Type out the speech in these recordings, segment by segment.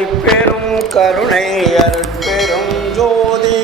தனிப்பெரும் கருணை அருட்பெரும் ஜோதி.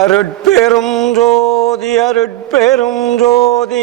அருட்பெரும் ஜோதி அருட்பெரும் ஜோதி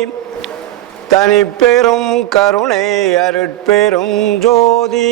தனிப்பெரும் கருணை அருட்பெரும் ஜோதி.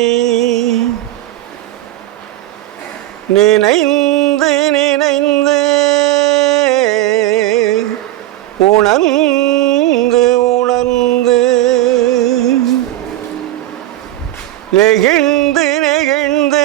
நினைந்து நினைந்து உணர்ந்து உணர்ந்து நெகிழ்ந்து நெகிழ்ந்து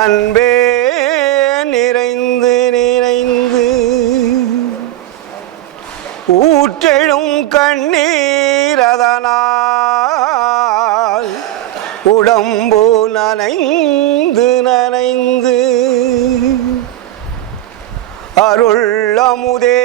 அன்பே நிறைந்து நிறைந்து ஊற்றெழும் கண்ணீர் அதனால் உடம்பு நனைந்து நனைந்து அருள் அமுதே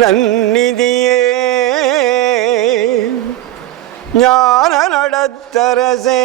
நன்னிதியே ஞான நடத்தரசே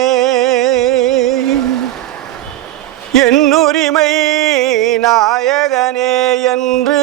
என்னுரிமை நாயகனே என்று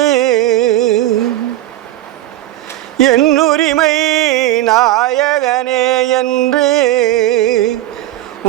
என்னுரிமை நாயகனே என்று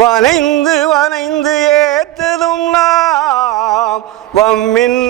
வனைந்து வனைந்து ஏத்ததும் நாம் வம்மின்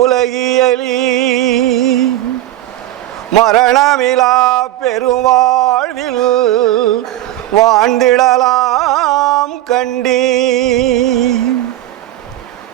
உலகியலி மரணமிலா பெருவாழ்வில் வாழ்ந்திடலாம் கண்டி.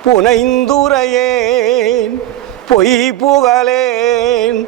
புனைந்துரையேன் பொய் புகழேன்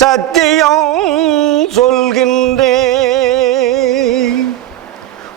சத்தியம் சொல்கின்றேன்.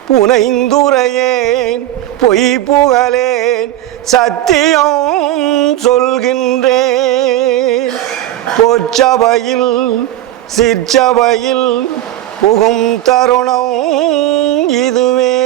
புனைந்துரையேன் பொய் புகழேன் சத்தியம் சொல்கின்றேன். பொற்சபையில் சிற்சபையில் புகும் தருணம் இதுவே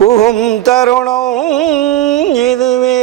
புகும் தருணம் இதுவே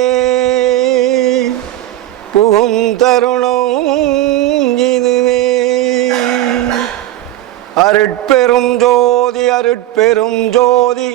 புகும் தருணம் இதுவே. அருட்பெரும் ஜோதி அருட்பெரும் ஜோதி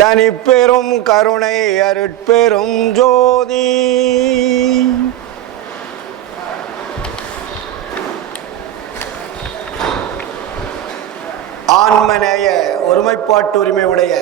தனிப்பெரும் கருணை அருட்பெரும் ஜோதி. ஆன்மநேய ஒருமைப்பாட்டு உரிமை உடைய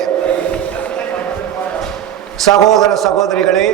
சகோதர சகோதரிகளே,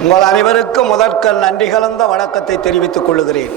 உங்கள் அனைவருக்கும் முதற்கண் நன்றி கலந்த வணக்கத்தை தெரிவித்துக் கொள்கிறேன்.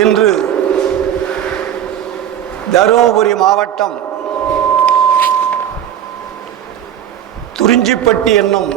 இன்று தருமபுரி மாவட்டம் துறிஞ்சிப்பட்டி என்னும்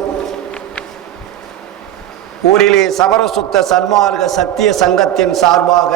ஊரிலே சபரசுத்த சன்மார்க்க சத்திய சங்கத்தின் சார்பாக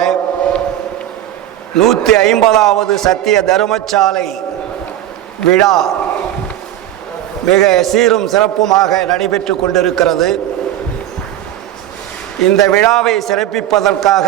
150வது சத்திய தர்மசாலை விழா மிக சீரும் சிறப்புமாக நடைபெற்று கொண்டிருக்கிறது. இந்த விழாவை சிறப்பிப்பதற்காக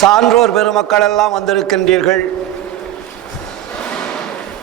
சான்றோர் பெருமக்கள் எல்லாம் வந்திருக்கின்றீர்கள்.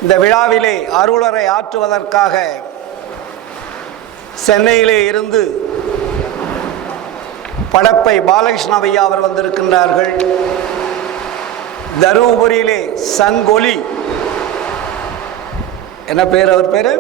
இந்த விழாவிலே அருளுரை ஆற்றுவதற்காக சென்னையிலே இருந்து படப்பை பாலகிருஷ்ண ஐயா அவர் வந்திருக்கின்றார்கள். தருமபுரியிலே சங்கொலி, என்ன பேர் அவர் பேரு,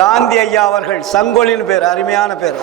காந்தி ஐயா அவர்கள், சங்கொலின்னு பேர், அருமையான பேர்,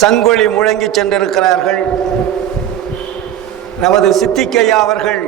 சங்கொலி முழங்கி சென்றிருக்கிறார்கள். நமது சித்திக்கையா அவர்கள்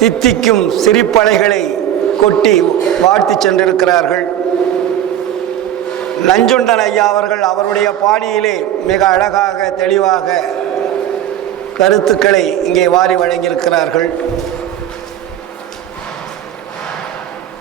தித்திக்கும் சிரிப்பலைகளை கொட்டி வாழ்த்தி சென்றிருக்கிறார்கள். நஞ்சுண்டன் ஐயா அவர்கள் அவருடைய பாணியிலே மிக அழகாக தெளிவாக கருத்துக்களை இங்கே வாரி வழங்கியிருக்கிறார்கள்.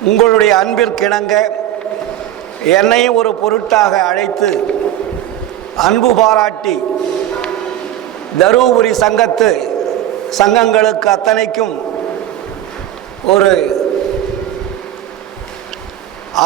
உங்களுடைய அன்பிற்கிணங்க என்னையும் ஒரு பொருட்டாக அழைத்து அன்பு பாராட்டி தருமபுரி சங்கங்களுக்கு அத்தனைக்கும் ஒரு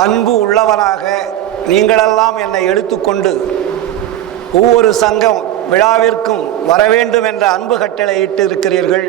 அன்பு உள்ளவனாக நீங்களெல்லாம் என்னை எடுத்துக்கொண்டு ஒவ்வொரு சங்கம் விழாவிற்கும் வர வேண்டும் என்ற அன்பு கட்டளை இட்டு இருக்கிறீர்கள்.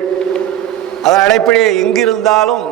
அதன் அடிப்படையே எங்கிருந்தாலும்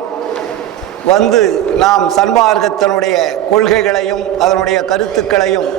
வந்து நாம் சன்மார்க்கத்தினுடைய கொள்கைகளையும் அதனுடைய கருத்துக்களையும்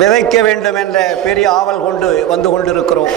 விதைக்க வேண்டும் என்ற பெரிய ஆவல் கொண்டு வந்து கொண்டிருக்கிறோம்.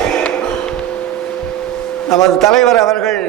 நமது தலைவர் அவர்கள்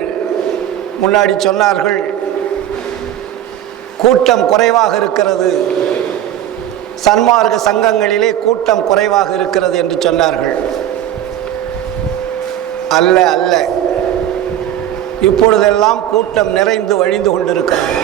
முன்னாடி சொன்னார்கள், கூட்டம் குறைவாக இருக்கிறது, சன்மார்க்க சங்கங்களிலே கூட்டம் குறைவாக இருக்கிறது என்று சொன்னார்கள். அல்ல அல்ல, இப்பொழுதெல்லாம் கூட்டம் நிறைந்து வழிந்து கொண்டிருக்கிறது.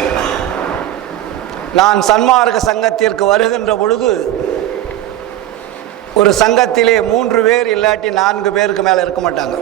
நான் சன்மார்க்க சங்கத்திற்கு வருகின்ற பொழுது ஒரு சங்கத்திலே 3 பேர் இல்லாட்டி 4 பேருக்கு மேலே இருக்க மாட்டாங்க.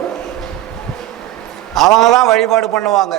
அவங்க தான் வழிபாடு பண்ணுவாங்க.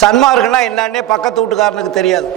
சன்மார்க்கம்னா என்னன்னே பக்கத்து வீட்டுக்காரனுக்கு தெரியாது,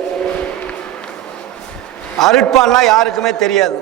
அருட்பான்னா யாருக்குமே தெரியாது.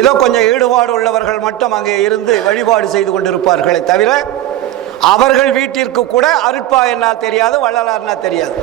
ஏதோ கொஞ்சம் ஈடுபாடு உள்ளவர்கள் மட்டும் அங்கே இருந்து வழிபாடு செய்து கொண்டிருப்பார்களே தவிர அவர்கள் வீட்டிற்கு கூட அருட்பா என்ன தெரியாது, வள்ளலார்னா தெரியாது.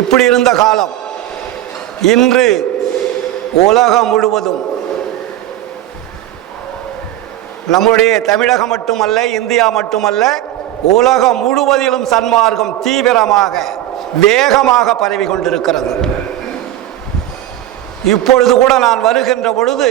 இப்படி இருந்த காலம் இன்று உலகம் முழுவதும், நம்முடைய தமிழகம் மட்டுமல்ல, இந்தியா மட்டுமல்ல, உலகம் முழுவதிலும் சன்மார்க்கம் தீவிரமாக வேகமாக பரவி கொண்டிருக்கிறது. இப்பொழுது கூட நான் வருகின்ற பொழுது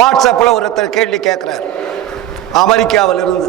வாட்ஸ்அப்பில் ஒருத்தர் கேள்வி கேட்கிறார், அமெரிக்காவில் இருந்து,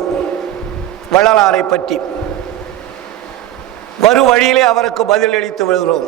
வள்ளலாரை பற்றி. வரும் வழியிலே அவருக்கு பதிலளித்து வருகிறோம்.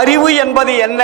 அறிவு என்பது என்ன,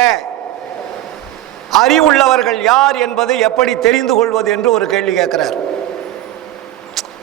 அறிவுள்ளவர்கள் யார் என்பதை எப்படி தெரிந்து கொள்வது என்று ஒரு கேள்வி கேட்கிறார்.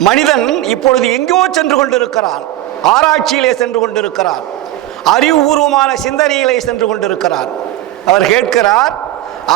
மனிதன் இப்பொழுது எங்கோ சென்று கொண்டிருக்கிறான், ஆராய்ச்சியிலே சென்று கொண்டிருக்கிறான், அறிவுபூர்வமான சிந்தனையிலே சென்று கொண்டிருக்கிறார். அவர் கேட்கிறார்,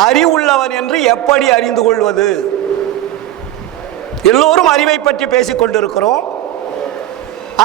அறிவுள்ளவன் என்று எப்படி அறிந்து கொள்வது? எல்லோரும் அறிவை பற்றி பேசிக் கொண்டிருக்கிறோம்,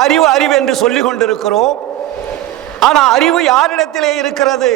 அறிவு அறிவு என்று சொல்லிக் கொண்டிருக்கிறோம். ஆனால் அறிவு யாரிடத்திலே இருக்கிறது,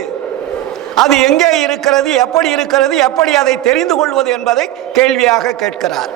அது எங்கே இருக்கிறது, எப்படி இருக்கிறது, எப்படி அதை தெரிந்து கொள்வது என்பதை கேள்வியாக கேட்கிறார்.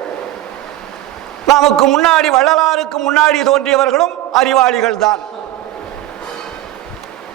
நமக்கு முன்னாடி, வள்ளலாருக்கு முன்னாடி தோன்றியவர்களும் அறிவாளிகள் தான்,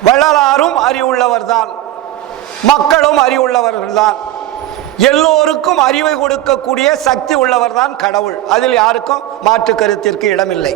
வள்ளலாரும் அறிவுள்ளவர் தான், மக்களும் அறிவுள்ளவர்கள் தான். எல்லோருக்கும் அறிவை கொடுக்கக்கூடிய சக்தி உள்ளவர் தான் கடவுள். அதில் யாருக்கும் மாற்று கருத்திற்கு இடமில்லை.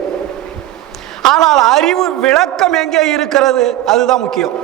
ஆனால் அறிவு விளக்கம் எங்கே இருக்கிறது, அதுதான் முக்கியம்.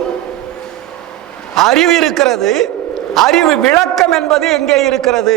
அறிவு இருக்கிறது, அறிவு விளக்கம் என்பது எங்கே இருக்கிறது,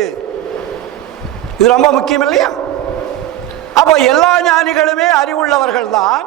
இது ரொம்ப முக்கியம் இல்லையா? அப்போ எல்லா ஞானிகளுமே அறிவுள்ளவர்கள் தான்,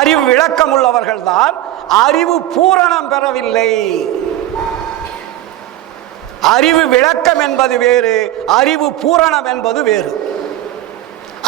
அறிவு விளக்கம் உள்ளவர்கள் தான். அறிவு பூரணம் பெறவில்லை. அறிவு விளக்கம் என்பது வேறு, அறிவு பூரணம் என்பது வேறு.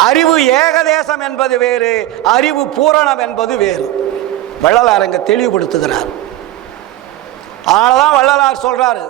அறிவு ஏகதேசம் என்பது வேறு, அறிவு பூரணம் என்பது வேறு. வள்ளலார் அங்க தெளிவுபடுத்துகிறார். அதனால்தான் வள்ளலார் சொல்றாரு,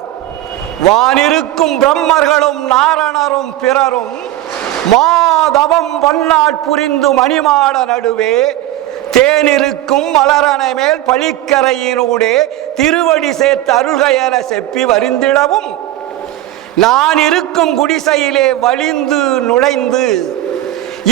வானிருக்கும் பிரம்மர்களும் நாரணரும் பிறரும் மாதவம் வண்ணாட் புரிந்து மணிமாட நடுவே தேனிருக்கும் மலரணை மேல் பழிக்கரையினூடே திருவடி சேர்த்து அருள்க என செப்பி வருந்திடவும் நான் இருக்கும் குடிசையிலே வழிந்து நுழைந்து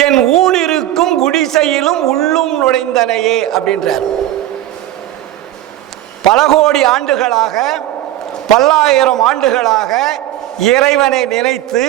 என் ஊனிருக்கும் குடிசையிலும் உள்ளும் நுழைந்தனையே அப்படின்றார். பல கோடி ஆண்டுகளாக, பல்லாயிரம் ஆண்டுகளாக இறைவனை நினைத்து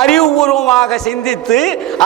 அறிவுபூர்வமாக சிந்தித்து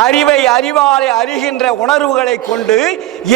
அறிவை அறிவாலை அறிகின்ற உணர்வுகளை கொண்டு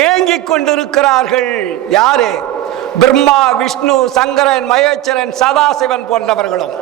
ஏங்கிக் கொண்டிருக்கிறார்கள். யாரு? பிரம்மா, விஷ்ணு, சங்கரன், மகேஸ்வரன், சதாசிவன் போன்றவர்களும்,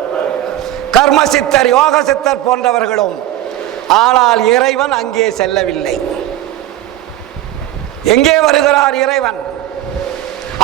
கர்மசித்தர், யோக சித்தர் போன்றவர்களும். ஆனால் இறைவன் அங்கே செல்லவில்லை. எங்கே வருகிறார் இறைவன்?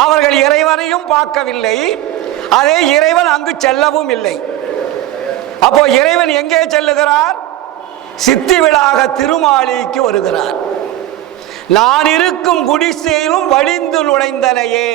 அவர்கள் இறைவனையும் பார்க்கவில்லை, அதே இறைவன் அங்கு செல்லவும் இல்லை. அப்போ இறைவன் எங்கே செல்லுகிறார்? சித்தி விழாக திருமாலிக்கு வருகிறார். நான் இருக்கும் குடிசையிலும் வழிந்து நுழைந்தனையே.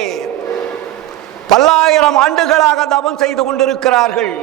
பல்லாயிரம் ஆண்டுகளாக தவம் செய்து கொண்டிருக்கிறார்கள்.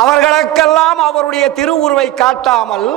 அவர்களுக்கெல்லாம் அவருடைய திருவுருவை காட்டாமல்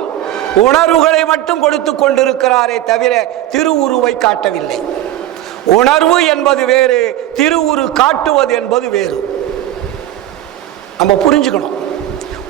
உணர்வுகளை மட்டும் கொடுத்து கொண்டிருக்கிறாரே தவிர திருவுருவை காட்டவில்லை. உணர்வு என்பது வேறு, திருவுரு காட்டுவது என்பது வேறு. நம்ம புரிஞ்சுக்கணும்.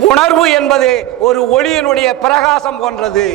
உணர்வு என்பது ஒரு ஒளியினுடைய பிரகாசம் போன்றது.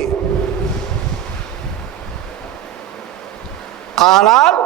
ஆனால்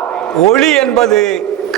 ஒளி என்பது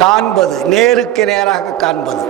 காண்பது, நேருக்கு நேராக காண்பது.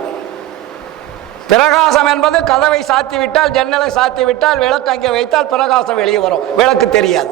பிரகாசம் என்பது கதவை சாத்தி விட்டால், ஜன்னலை சாத்தி விட்டால், விளக்கு அங்கே வைத்தால் பிரகாசம் வெளியே வரும், விளக்கு தெரியாது.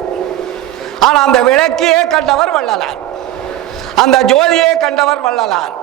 ஆனால் அந்த விளக்கையே கண்டவர் வள்ளலார், அந்த ஜோதியை கண்டவர் வள்ளலார்.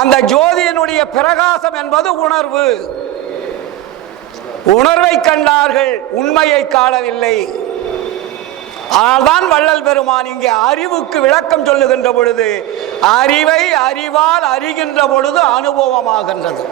அந்த ஜோதியினுடைய பிரகாசம் என்பது உணர்வு. உணர்வை கண்டார்கள், உண்மையை காணவில்லை. ஆனால்தான் வள்ளல் பெருமான் இங்கே அறிவுக்கு விளக்கம் சொல்லுகின்ற பொழுது அறிவை அறிவால் அறிகின்ற பொழுது அனுபவமாகின்றது.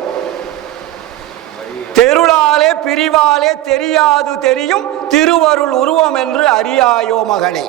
தெருளாலே பிரிவாலே தெரியாது தெரியும் திருவருள் உருவம் என்று அறியாயோ மகனே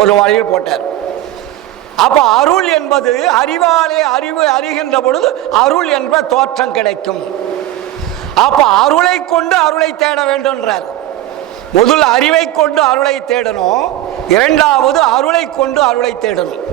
ஒரு வழியில் போட்டார். அப்ப அருள் என்பது அறிவாலே அறிவு அறிகின்ற பொழுது அருள் என்ற தோற்றம் கிடைக்கும். அப்ப அருளை கொண்டு அருளை தேட வேண்டும்ன்றார். முதல் அறிவை கொண்டு அருளை தேடணும், இரண்டாவது அருளை கொண்டு அருளை தேடணும்.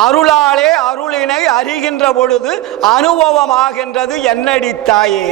அருளாலே அருளினை அறிகின்ற பொழுது அனுபவமாகின்றது என்னடித்தாயே.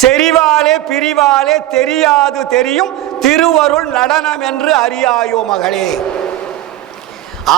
செறிவாலே பிரிவாலே தெரியாது தெரியும் திருவருள் நடனம் என்று அறியாயோ மகளே.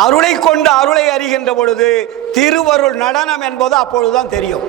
அருளை கொண்டு அருளை அறிகின்ற பொழுது திருவருள் நடனம் என்பது அப்பொழுதுதான் தெரியும்.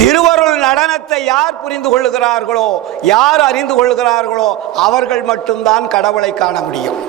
திருவருள் நடனத்தை யார் புரிந்து கொள்ளுகிறார்களோ, யார் அறிந்து கொள்ளுகிறார்களோ அவர்கள் மட்டும்தான் கடவுளை காண முடியும்.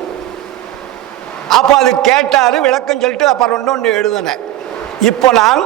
அப்ப அது கேட்டாரு, விளக்கம் சொல்லிட்டு அப்புறம் ஒன்று எழுதினேன். இப்போ நான்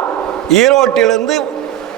ஈரோட்டிலிருந்து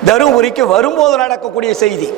தருமபுரிக்கு வரும்போது நடக்கக்கூடிய செய்தி.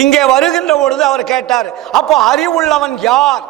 இங்கே வருகின்ற பொழுது அவர் கேட்டார், அப்போ அறிவுள்ளவன் யார்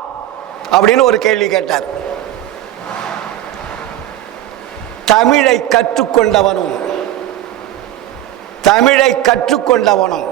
அப்படின்னு ஒரு கேள்வி கேட்டார். தமிழை கற்றுக்கொண்டவனும் தமிழை கற்றுக்கொண்டவனும்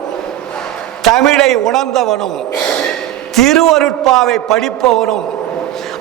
தமிழை உணர்ந்தவனும் திருவருட்பாவை படிப்பவனும்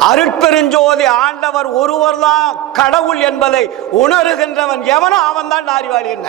அருட்பெருஞ்சோதி ஆண்டவர் ஒருவர் தான் கடவுள் என்பதை உணர்கின்றவன் எவனோ அவன் தான் அறிவாளி. என்ன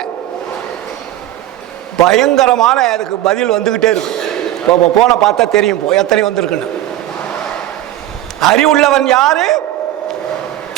பயங்கரமான அதுக்கு பதில் வந்துகிட்டே இருக்கு. போன பார்த்தா தெரியும் எத்தனை வந்திருக்குன்னு. அறிவுள்ளவன் யாரு?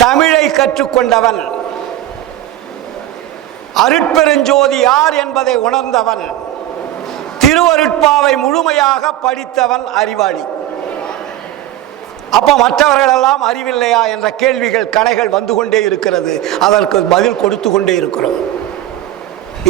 தமிழை கற்றுக்கொண்டவன், அருட்பெருஞ்சோதி யார் என்பதை உணர்ந்தவன், திருவருட்பாவை முழுமையாக படித்தவன் அறிவாளி. அப்ப மற்றவர்கள் எல்லாம் அறிவில்லையா என்ற கேள்விகள் கணைகள் வந்து கொண்டே இருக்கிறது. அதற்கு பதில் கொடுத்து கொண்டே இருக்கிறோம்.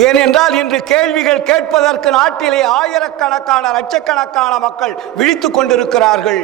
ஏனென்றால் இன்று கேள்விகள் கேட்பதற்கு நாட்டிலே ஆயிரக்கணக்கான லட்சக்கணக்கான மக்கள் விழித்துக் கொண்டிருக்கிறார்கள்.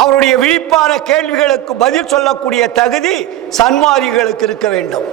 அவருடைய விழிப்பான கேள்விகளுக்கு பதில் சொல்லக்கூடிய தகுதி சன்மார்க்கிகளுக்கு இருக்க வேண்டும்.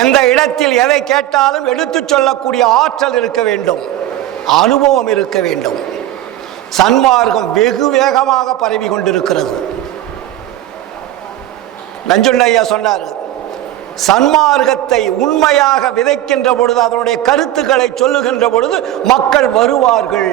எந்த இடத்தில் எதை கேட்டாலும் எடுத்து சொல்லக்கூடிய ஆற்றல் இருக்க வேண்டும், அனுபவம் இருக்க வேண்டும். சன்மார்க்கம் வெகு வேகமாக பரவி கொண்டிருக்கிறது. நஞ்சுண்டையா சொன்னார், சன்மார்க்கத்தை உண்மையாக விதைக்கின்ற பொழுது, அதனுடைய கருத்துக்களை சொல்லுகின்ற பொழுது மக்கள் வருவார்கள்.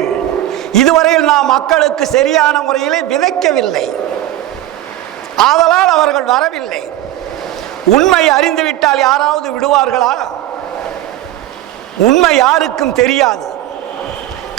இதுவரையில் நாம் மக்களுக்கு சரியான முறையிலே விதைக்கவில்லை, ஆதலால் அவர்கள் வரவில்லை. உண்மை அறிந்துவிட்டால் யாராவது விடுவார்களா? உண்மை யாருக்கும் தெரியாது.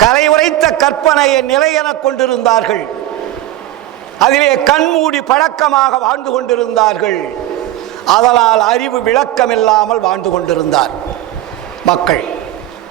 கரை உரைத்த கற்பனையை நிலையென கொண்டிருந்தார்கள். அதிலே கண்மூடி பழக்கமாக வாழ்ந்து கொண்டிருந்தார்கள். அதனால் அறிவு விளக்கம் இல்லாமல் வாழ்ந்து கொண்டிருந்தார் மக்கள்.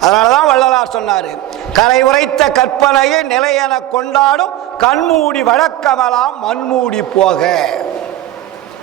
அதனாலதான் வள்ளலார் சொன்னார், கரை உரைத்த கற்பனையை நிலையென கொண்டாடும் கண்மூடி வழக்கமெல்லாம் மண்மூடி போக.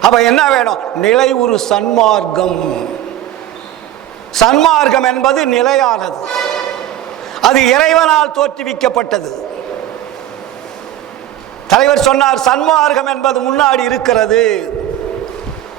அப்ப என்ன வேணும்? நிலை ஒரு சன்மார்க்கம். சன்மார்க்கம் என்பது நிலையானது, அது இறைவனால் தோற்றுவிக்கப்பட்டது. தலைவர் சொன்னார், சன்மார்க்கம் என்பது முன்னாடி இருக்கிறது,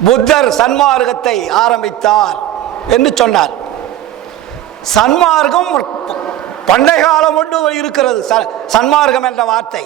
புத்தர் சன்மார்க்கத்தை ஆரம்பித்தார் என்று சொன்னார். சன்மார்க்கம் பண்டைய காலம் கொண்டு இருக்கிறது. சன்மார்க்கம் என்ற வார்த்தை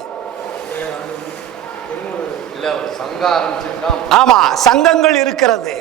ஆமா, சங்கங்கள் இருக்கிறது.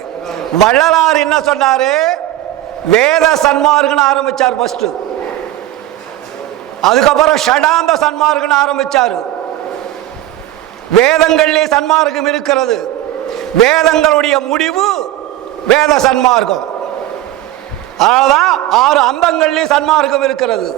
வள்ளலார் என்ன சொன்னாரு? வேத சன்மார்க்கம் ஆரம்பிச்சார் ஃபர்ஸ்ட். அதுக்கப்புறம் ஷடாந்த சன்மார்க்கம் ஆரம்பிச்சாரு. வேதங்களிலே சன்மார்க்கம் இருக்கிறது. வேதங்களுடைய முடிவு வேத சன்மார்க்கம். அதனால்தான் 6 அந்தங்களிலே சன்மார்க்கம் இருக்கிறது.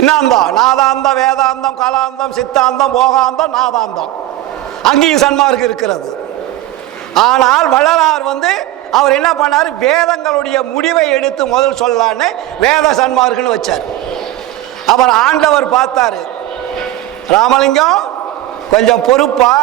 இன்னாந்தம், நாதாந்தம், வேதாந்தம், கலாந்தம், சித்தாந்தம், போகாந்தம், நாதாந்தம், அங்கேயும் சன்மார்க்கம் இருக்கிறது. ஆனால் வள்ளலார் அவர் என்ன பண்ணார்? வேதங்களுடைய முடிவை எடுத்து முதல் சொல்லலான்னு வேத சன்மார்க்கம்னு வச்சார். அவர் ஆண்டவர் பார்த்தாரு, ராமலிங்கம் கொஞ்சம் பொறுப்பா,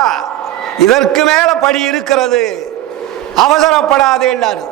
இதற்கு மேல படி இருக்கிறது, அவசரப்படாதேன்னாரு.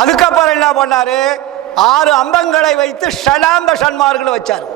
அதுக்கப்புறம் என்ன பண்ணாரு? 6 அந்தங்களை வைத்து ஷடாந்த சன்மார்க்கம்னு வச்சார்.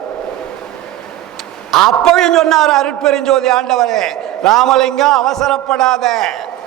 அப்பவும் சொன்னார் அருட்பெருஞ்சோதி ஆண்டவரே, ராமலிங்கம் அவசரப்படாத,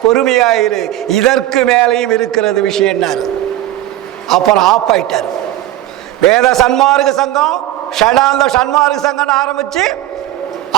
பொறுமையாயிரு, இதற்கு மேலேயும் இருக்கிறது விஷயம்னாரு. அப்புறம் ஆப்பாயிட்டார். வேத சன்மார்க்க சங்கம் ஷடாந்த சன்மார்க்க சங்கம் ஆரம்பிச்சு,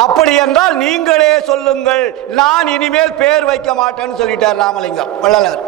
அப்படி என்றால் நீங்களே சொல்லுங்கள், நான் இனிமேல் பேர் வைக்க மாட்டேன்னு சொல்லிட்டார் ராமலிங்கம் வள்ளலார்.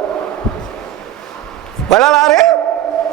வள்ளலாறு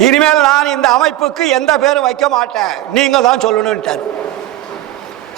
இனிமேல் நான் இந்த அமைப்புக்கு எந்த பேரும் வைக்க மாட்டேன், நீங்க தான் சொல்லணும்ட்டார்.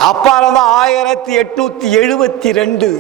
அப்பாதான் 1872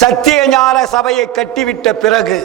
சத்தியஞான சபையை கட்டிவிட்ட பிறகு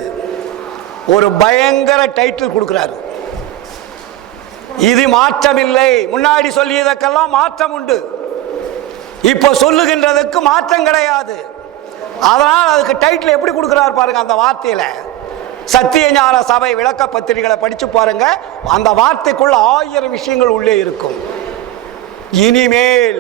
ஒரு பயங்கர டைட்டில் கொடுக்கிறார். இது மாற்றமில்லை, முன்னாடி சொல்லியதற்கெல்லாம் மாற்றம் உண்டு, இப்போ சொல்லுகின்றதுக்கு மாற்றம் கிடையாது. அதனால் அதுக்கு டைட்டில் எப்படி கொடுக்கிறார் பாருங்க. அந்த வார்த்தையில சத்தியஞான சபை விளக்க பத்திரிகைகளை படிச்சு பாருங்க, அந்த வார்த்தைக்குள்ள 1000 விஷயங்கள் உள்ளே இருக்கும். இனிமேல்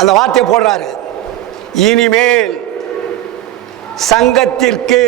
அந்த வார்த்தையை போடுறாரு, இனிமேல் சங்கத்திற்கு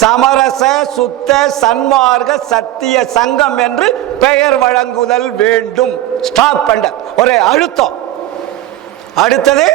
சமரச சுத்த சன்மார்க்க சத்திய சங்கம் என்று பெயர் வழங்குதல் வேண்டும். ஸ்டாப் பண்ண ஒரு அழுத்தம். அடுத்தது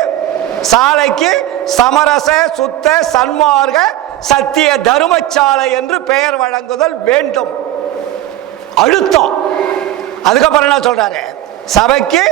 சாலைக்கு சமரச சுத்த சன்மார்க்க சத்திய தர்மசாலை என்று பெயர் வழங்குதல் வேண்டும். அழுத்தம். அதுக்கப்புறம் என்ன சொல்றாரு? சபைக்கு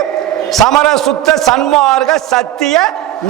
சமர சுத்த சன்மார்க்க சத்திய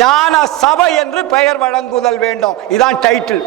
ஞான சபை என்று பெயர் வழங்குதல் வேண்டும். இதான் டைட்டில்.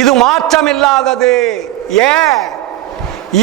இது மாற்றம் இல்லாதது. ஏன்?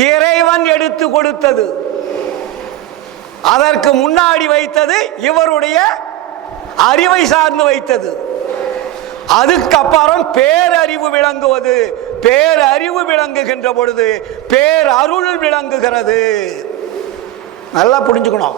இறைவன் எடுத்து கொடுத்தது. அதற்கு முன்னாடி வைத்தது இவருடைய அறிவை சார்ந்து வைத்தது. அதுக்கப்புறம் பேரறிவு விளங்குவது. பேரறிவு விளங்குகின்ற பொழுது பேரருள் விளங்குகிறது. நல்லா புரிஞ்சுக்கணும்.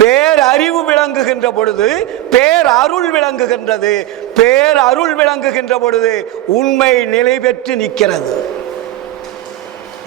பேரறிவு விளங்குகின்ற பொழுது பேரருள் விளங்குகின்றது. பேரருள் விளங்குகின்ற பொழுது உண்மை நிலை பெற்று நிற்கிறது.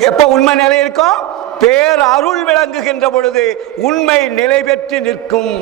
எப்ப உண்மை நிலை இருக்கும்? பேரருள் விளங்குகின்ற பொழுது உண்மை நிலை பெற்று நிற்கும்.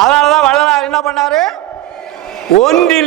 அதனாலதான் வள்ளலார் என்ன பண்ணாரு? 1 to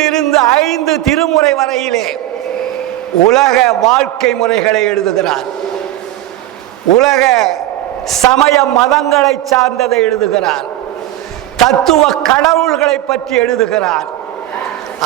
5 திருமுறை வரையிலே உலக வாழ்க்கை முறைகளை எழுதுகிறார். உலக சமய மதங்களை சார்ந்ததை எழுதுகிறார். தத்துவ கடவுள்களை பற்றி எழுதுகிறார்.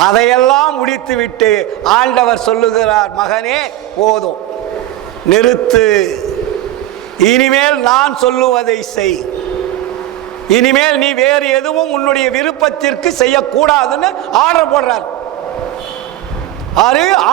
அதையெல்லாம் முடித்துவிட்டு ஆண்டவர் சொல்லுகிறார், மகனே போதும், நிறுத்து, இனிமேல் நான் சொல்லுவதை செய், இனிமேல் நீ வேறு எதுவும் உன்னுடைய விருப்பத்திற்கு செய்யக்கூடாதுன்னு ஆர்டர் போடுறார்.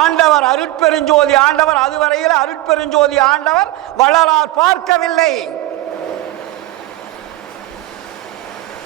ஆண்டவர் அருட்பெருஞ்சோதி ஆண்டவர். அதுவரையில் அருட்பெருஞ்சோதி ஆண்டவர் வள்ளலார் பார்க்கவில்லை.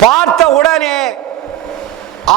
பார்த்த உடனே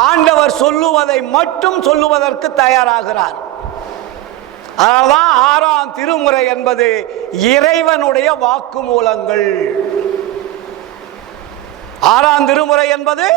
ஆண்டவர் சொல்லுவதை மட்டும் சொல்லுவதற்கு தயாராகிறார். அதனால்தான் 6ஆம் திருமுறை என்பது இறைவனுடைய வாக்குமூலங்கள். 6ஆம் திருமுறை என்பது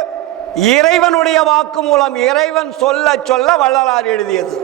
இறைவனுடைய வாக்குமூலம். இறைவன் சொல்ல சொல்ல வள்ளலார் எழுதியது.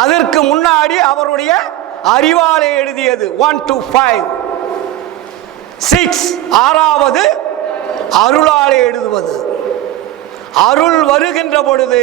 அதற்கு முன்னாடி அவருடைய அறிவாலே எழுதியது 1 to 5. 6 6வது அருளாலே எழுதுவது. அருள் வருகின்ற பொழுது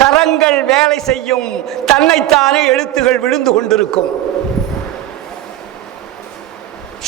கரங்கள் வேலை செய்யும், தன்னைத்தானே எழுத்துகள் விழுந்து கொண்டிருக்கும்.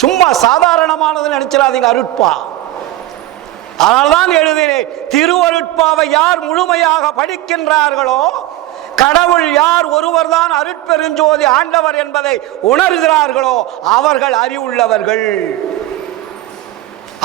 சும்மா சாதாரணமானது நினைச்சிடாதீங்க. அருட்பா. அதனால்தான் எழுதினேன், திருவருட்பாவை யார் முழுமையாக படிக்கின்றார்களோ, கடவுள் யார் ஒருவர் தான் அருட்பெருஞ்சோதி ஆண்டவர் என்பதை உணர்கிறார்களோ அவர்கள் அறிவுள்ளவர்கள்.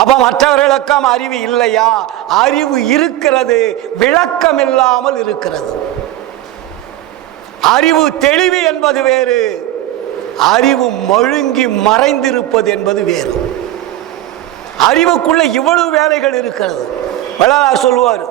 அப்ப மற்றவர்களுக்கும் அறிவு இல்லையா? அறிவு இருக்கிறது, விளக்கம் இல்லாமல் இருக்கிறது. அறிவு தெளிவு என்பது வேறு, அறிவு மழுங்கி மறைந்திருப்பது என்பது வேறு. அறிவுக்குள்ள இவ்வளவு வேலைகள் இருக்கிறது. வள்ளலார் சொல்லுவார்,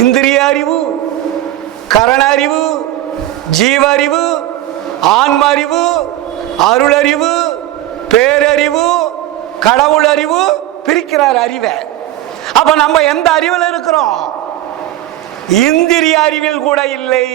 இந்திரிய அறிவு, கரண அறிவு, ஜீவ அறிவு, ஆன்ம அறிவு, அருளறிவு, பேரறிவு, கடவுள் அறிவு, பிரிக்கிறார் அறிவை. அப்ப நம்ம எந்த அறிவில் இருக்கிறோம்? இந்திரிய அறிவில் கூட இல்லை.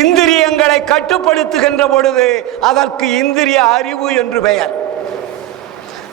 இந்திரியங்களை கட்டுப்படுத்துகின்ற பொழுது அதற்கு இந்திரிய அறிவு என்று பெயர்.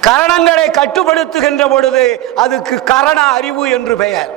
கரணங்களை கட்டுப்படுத்துகின்ற பொழுது அதுக்கு கரண அறிவு என்று பெயர்.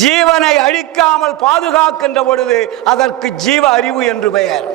ஜீவனை அழிக்காமல் பாதுகாக்கின்ற பொழுது அதற்கு ஜீவ அறிவு என்று பெயர்.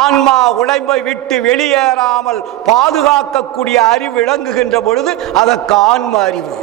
ஆன்மா உடம்பை விட்டு வெளியேறாமல் பாதுகாக்கக்கூடிய அறிவு விளங்குகின்ற பொழுது அதற்கு ஆன்ம அறிவு.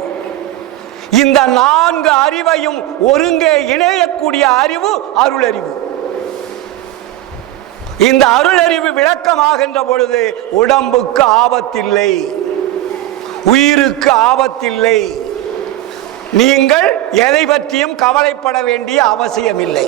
இந்த 4 அறிவையும் ஒருங்கே இணையக்கூடிய அறிவு அருளறிவு. இந்த அருளறிவு விளக்கமாகின்ற பொழுது உடம்புக்கு ஆபத்தில்லை, உயிருக்கு ஆபத்தில்லை. நீங்கள் எதை பற்றியும் கவலைப்பட வேண்டிய அவசியமில்லை.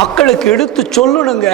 மக்களுக்கு எடுத்து சொல்லணுங்க.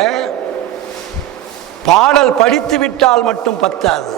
பாடல் படித்து விட்டால் மட்டும் பத்தாது.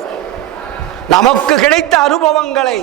நமக்கு கிடைத்த அனுபவங்களை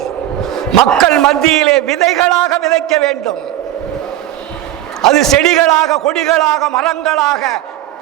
மக்கள் மத்தியிலே விதைகளாக விதைக்க வேண்டும். அது செடிகளாக, கொடிகளாக, மரங்களாக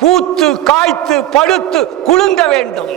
பூத்து காய்த்து படுத்து குலுங்க வேண்டும்.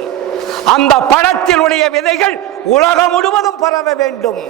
அந்த பழத்தினுடைய விதைகள் உலகம் முழுவதும் பரவ வேண்டும்.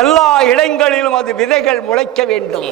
எல்லா இடங்களிலும் அது விதைகள் முளைக்க வேண்டும்.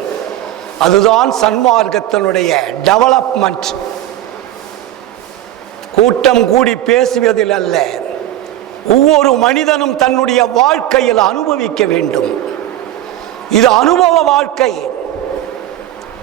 அதுதான் சன்மார்க்கத்தினுடைய டெவலப்மெண்ட். கூட்டம் கூடி பேசுவதில் அல்ல, ஒவ்வொரு மனிதனும் தன்னுடைய வாழ்க்கையில் அனுபவிக்க வேண்டும். இது அனுபவ வாழ்க்கை,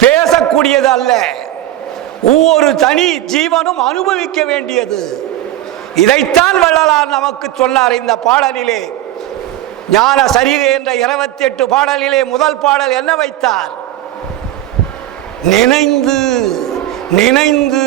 பேசக்கூடியது அல்ல. ஒவ்வொரு தனி ஜீவனும் அனுபவிக்க வேண்டியது. இதைத்தான் வள்ளலார் நமக்கு சொன்னார். இந்த பாடலிலே, ஞான சரிகை என்ற 28 பாடலிலே முதல் பாடல் என்ன வைத்தார்? நினைந்து நினைந்து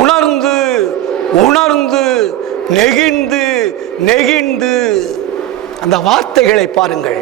உணர்ந்து உணர்ந்து நெகிழ்ந்து நெகிழ்ந்து. அந்த வார்த்தைகளை பாருங்கள்,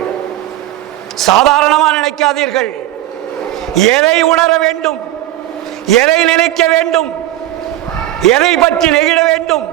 சாதாரணமாக நினைக்காதீர்கள். எதை உணர வேண்டும், எதை நினைக்க வேண்டும், எதை பற்றி நெகிழ வேண்டும்,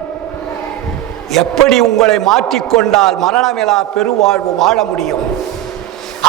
எப்படி உங்களை மாற்றிக்கொண்டால் மரணமிலா பெருவாழ்வு வாழ முடியும்.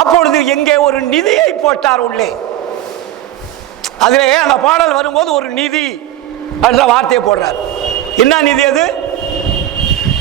அப்பொழுது எங்கே ஒரு நிதியை போட்டார் உள்ளே. அதிலே அந்த பாடல் வரும்போது ஒரு நிதி என்ற வார்த்தையை போடுறார். என்ன நிதி அது?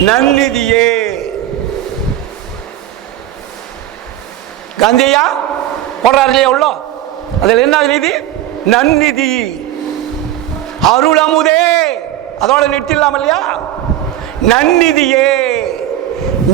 நன்னிதியே. காந்தியா போடுறார் இல்லையா உள்ள? அதில் என்ன நிதி? நன்னிதி. அருளமுதே, அதோட நிறுத்திடலாம் இல்லையா? நன்னிதியே,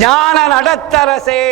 ஞான நடத்தரசே,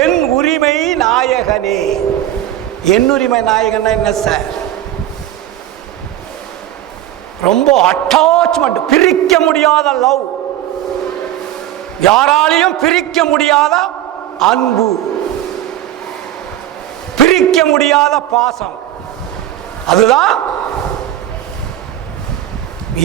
என் உரிமை நாயகனே. என் உரிமை நாயகன்னா என்ன சார்? ரொம்ப அட்டாச்மெண்ட், பிரிக்க முடியாத லவ், யாராலையும் பிரிக்க முடியாத அன்பு, பிரிக்க முடியாத பாசம். அதுதான்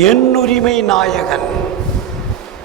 என் உரிமை நாயகன்.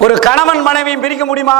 ஒரு கணவன் மனைவியும் பிரிக்க முடியுமா?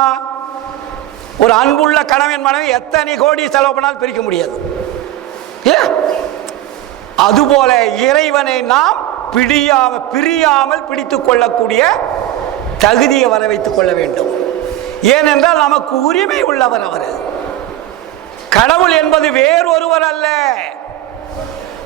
ஒரு அன்புள்ள கணவன் மனைவி எத்தனை கோடி செலவு பண்ணாலும் பிரிக்க முடியாது. அதுபோல இறைவனை நாம் பிரியாமல் பிடித்துக் கொள்ளக்கூடிய தகுதியை வர வைத்துக் கொள்ள வேண்டும். ஏனென்றால் நமக்கு உரிமை உள்ளவர் அவர். கடவுள் என்பது வேறொருவர் அல்ல,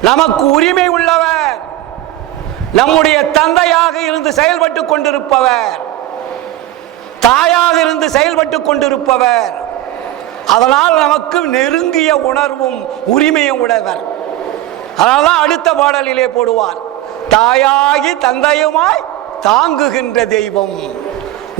நமக்கு உரிமை உள்ளவர், நம்முடைய தந்தையாக இருந்து செயல்பட்டு கொண்டிருப்பவர், தாயாக இருந்து செயல்பட்டு கொண்டிருப்பவர். அதனால் நமக்கு நெருங்கிய உணர்வும் உரிமையும் உடையவர். அதனால்தான் அடுத்த பாடலிலே போடுவார், தாயாகி தந்தையுமாய் தாங்குகின்ற தெய்வம்.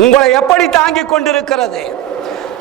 உங்களை எப்படி தாங்கிக் கொண்டிருக்கிறது?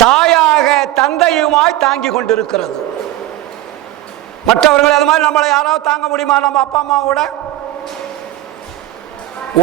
தாயாக தந்தையுமாய் தாங்கி கொண்டிருக்கிறது. மற்றவர்கள் அது மாதிரி நம்மளை யாராவது தாங்க முடியுமா? நம்ம அப்பா அம்மாவோட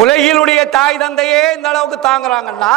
உலகிலுடைய தாய் தந்தையே இந்த அளவுக்கு தாங்குறாங்கன்னா,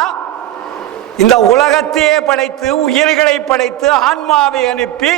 இந்த உலகத்தையே படைத்து உயிர்களை படைத்து ஆன்மாவை அனுப்பி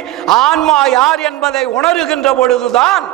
ஆன்மா யார் என்பதை உணர்கின்ற பொழுதுதான்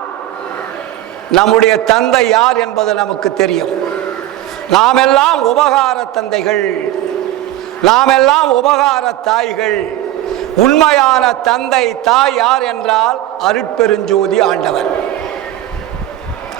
நம்முடைய தந்தை யார் என்பது நமக்கு தெரியும். நாம் எல்லாம் உபகார தந்தைகள், நாம் எல்லாம் உபகார தாய்கள். உண்மையான தந்தை தாய் யார் என்றால் அருட்பெருஞ்சோதி ஆண்டவர்.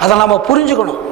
அதை நம்ம புரிஞ்சுக்கணும்.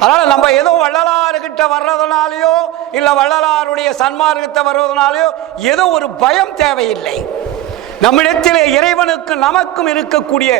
அதனால நம்ம ஏதோ வள்ளலார்கிட்ட வர்றதுனாலையோ இல்லை வள்ளலாருடைய சன்மார்க்கத்தை வர்றதுனாலையோ ஏதோ ஒரு பயம் தேவையில்லை. நம்மிடத்திலே இறைவனுக்கு நமக்கும் இருக்கக்கூடிய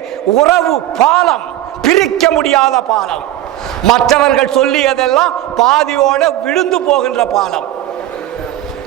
உறவு பாலம், பிரிக்க முடியாத பாலம். மற்றவர்கள் சொல்லியதெல்லாம் பாதியோட விழுந்து போகின்ற பாலம்.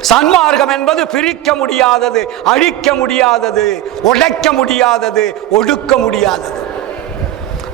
சன்மார்க்கம் என்பது பிரிக்க முடியாதது, அழிக்க முடியாதது, உடைக்க முடியாதது, ஒடுக்க முடியாதது.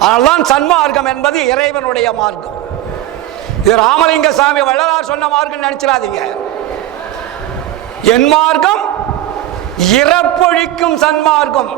அதனால்தான் சன்மார்க்கம் என்பது இறைவனுடைய மார்க்கம். இது ராமலிங்க சாமி வள்ளலார் சொன்ன மார்க்கம் நினைச்சிடாதீங்க. என் மார்க்கம் இறப்பொழிக்கும் சன்மார்க்கம்.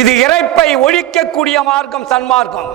இது இறைப்பை ஒழிக்கக்கூடிய மார்க்கம் சன்மார்க்கம்.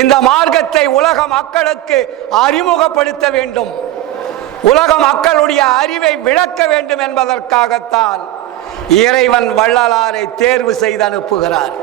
இந்த மார்க்கத்தை உலக மக்களுக்கு அறிமுகப்படுத்த வேண்டும், உலக மக்களுடைய அறிவை விளக்க வேண்டும் என்பதற்காகத்தான் இறைவன் வள்ளலாரை தேர்வு செய்து அனுப்புகிறார்.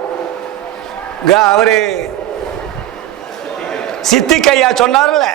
அவரு சித்திக்கையா சொன்னார்ல,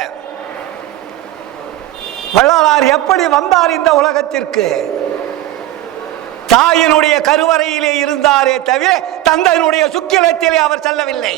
வள்ளலார் எப்படி வந்தார் இந்த உலகத்திற்கு? தாயினுடைய கருவறையிலே இருந்தாரே தவிர தந்தையினுடைய சுக்கிலத்திலே அவர் செல்லவில்லை.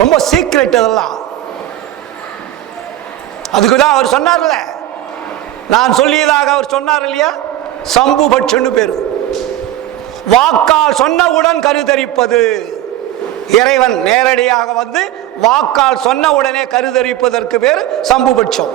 ரொம்ப சீக்ரெட் அதெல்லாம். அதுக்குதான் அவர் சொன்னார்ல, நான் சொல்லியதாக அவர் சொன்னார் இல்லையா, சம்பு பட்சன்னு பேரு. வாக்கால் சொன்னவுடன் கருதரிப்பது. இறைவன் நேரடியாக வந்து வாக்கால் சொன்ன உடனே கருதரிப்பதற்கு பேர் சம்புபட்சம்.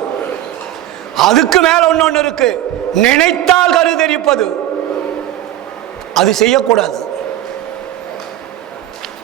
அதுக்கு மேல ஒண்ணு இருக்கு, நினைத்தால் கருதரிப்பது. அது செய்யக்கூடாது.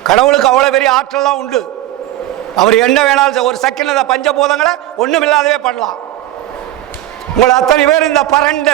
கடவுளுக்கு அவ்வளவு பெரிய ஆற்றலாம் உண்டு. அவர் என்ன வேணாலும் ஒரு செகண்ட் பஞ்சபூதங்களை ஒண்ணும் இல்லாதவே பண்ணலாம். உங்களை அத்தனை பேர் இந்த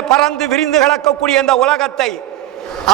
பறந்து விரிந்து கிடக்கக்கூடிய இந்த உலகத்தை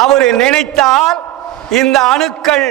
அவர் நினைத்தால் இந்த அணுக்கள்,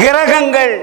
கிரகங்கள்,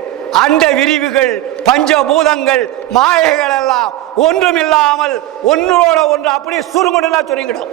அண்ட விரிவுகள், பஞ்சபூதங்கள், மாயைகள் எல்லாம் ஒன்றும் இல்லாமல் ஒன்றோட ஒன்று அப்படியே சுருங்குடுனா சுருங்கிடும்.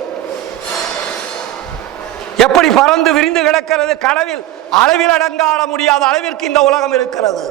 எப்படி பறந்து விரிந்து கிடக்கிறது, கடவில் அளவில் அடங்காட முடியாத அளவிற்கு இந்த உலகம் இருக்கிறது.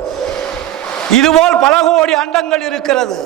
இதுபோல் பல கோடி அண்டங்கள் இருக்கிறது.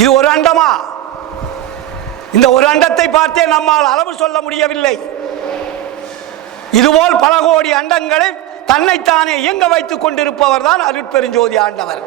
இது ஒரு அண்டமா? இந்த ஒரு அண்டத்தை பார்த்தே நம்மால் அளவு சொல்ல முடியவில்லை. இதுபோல் பல கோடி அண்டங்களை தன்னைத்தானே இயங்க வைத்துக் கொண்டிருப்பவர் தான் அருட்பெருஞ்சோதி ஆண்டவர்.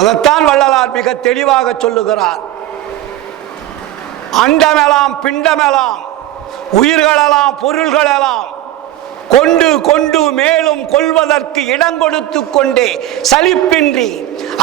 அதைத்தான் வள்ளலார் மிக தெளிவாக சொல்லுகிறார். அண்டமெல்லாம் பிண்டமெல்லாம் உயிர்களெல்லாம் பொருள்களெல்லாம் கொண்டு கொண்டு மேலும் கொள்வதற்கு இடம் கொடுத்து கொண்டே சலிப்பின்றி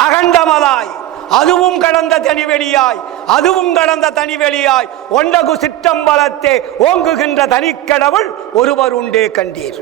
அகண்டமதாய் அதுவும் கடந்த தனிவெளியாய் அதுவும் கடந்த தனிவெளியாய் ஒண்டகு சிற்றம்பலத்தே ஓங்குகின்ற தனிக்கடவுள் ஒருவர் உண்டே கண்டீர்.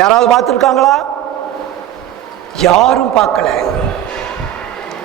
யாராவது பார்த்திருக்காங்களா? யாரும் பார்க்கல.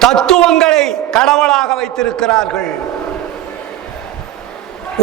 தத்துவங்களை கடவுளாக வைத்திருக்கிறார்கள்.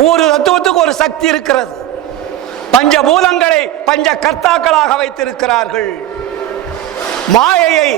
ஒரு தத்துவத்துக்கு ஒரு சக்தி இருக்கிறது. பஞ்சபூதங்களை பஞ்ச கர்த்தாக்களாக வைத்திருக்கிறார்கள். மாயையை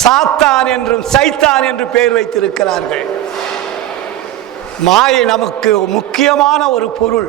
சாத்தான் என்றும் சைத்தான் என்று பெயர் வைத்திருக்கிறார்கள். மாயை நமக்கு முக்கியமான ஒரு பொருள்.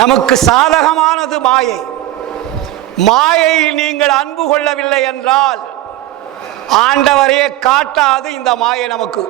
நமக்கு சாதகமானது மாயை. மாயையில் நீங்கள் அன்பு கொள்ளவில்லை என்றால் ஆண்டவரையே காட்டாது இந்த மாயை நமக்கு.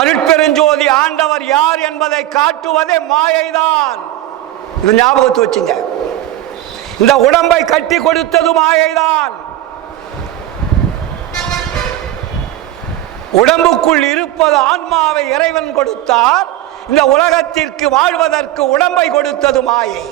அருட்பெருஞ்சோதி ஆண்டவர் யார் என்பதை காட்டுவதே மாயைதான். இது ஞாபகத்தை வச்சுங்க. இந்த உடம்பை கட்டி கொடுத்தது மாயைதான். உடம்புக்குள் இருப்பது ஆன்மாவை இறைவன் கொடுத்தார். இந்த உலகத்திற்கு வாழ்வதற்கு உடம்பை கொடுத்தது மாயை.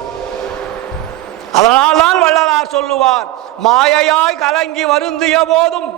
அதனால் தான் வள்ளலார் சொல்லுவார், மாயையாய் கலங்கி வருந்திய போதும்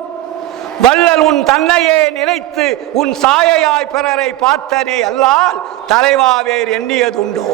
வள்ளல் உன் தன்னையே நினைத்து உன் சாயையாய் பிறரை பார்த்தனே அல்லால் தலைவாவேர் எண்ணியதுண்டோ.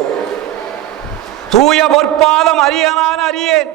தூய பொற்பாதம் அறியனான் அறியேன்,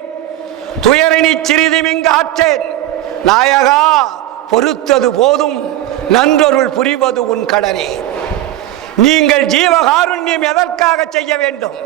துயரினி சிறிதுமிங்கு ஆற்றேன். நாயகா பொறுத்தது போதும் நன்றொருள் புரிவது உன் கடனே. நீங்கள் ஜீவகாருண்யம் எதற்காக செய்ய வேண்டும்?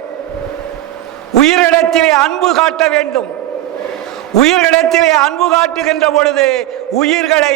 உயிரிடத்திலே அன்பு காட்ட வேண்டும். உயிரிடத்திலே அன்பு காட்டுகின்ற பொழுது உயிர்களை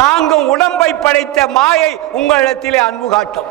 தாங்கும் உடம்பை படைத்த மாயை உங்களிடத்திலே அன்பு காட்டும்.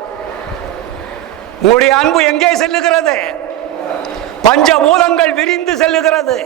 உங்களுடைய அன்பு எங்கே செல்லுகிறது? பஞ்சபூதங்கள் விரிந்து செல்லுகிறது.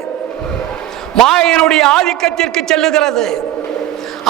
மாயையினுடைய ஆதிக்கத்திற்கு செல்லுகிறது.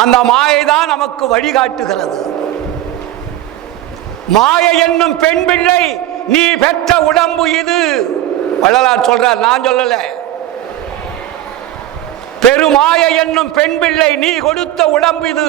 அந்த மாயை தான் நமக்கு வழிகாட்டுகிறது. மாயை என்னும் பெண் பிள்ளை நீ பெற்ற உடம்பு இது. வள்ளலார் சொல்றார், நான் சொல்லல. பெருமாயை என்னும் பெண் பிள்ளை நீ கொடுத்த உடம்பு இது.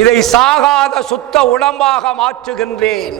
இதை சாகாத சுத்த உடம்பாக மாற்றுகின்றேன்.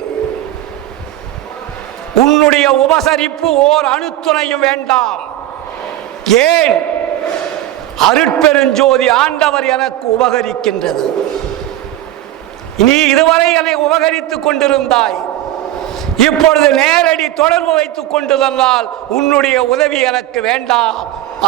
உன்னுடைய உபசரிப்பு ஓர் அணுத்துணையும் வேண்டாம். ஏன்? அருட்பெருஞ்சோதி ஆண்டவர் எனக்கு உபகரிக்கின்றது. நீ இதுவரை என்னை உபகரித்துக் கொண்டிருந்தாய், இப்பொழுது நேரடி தொடர்பு வைத்துக் கொண்டிருந்தால் உன்னுடைய உதவி எனக்கு வேண்டாம்.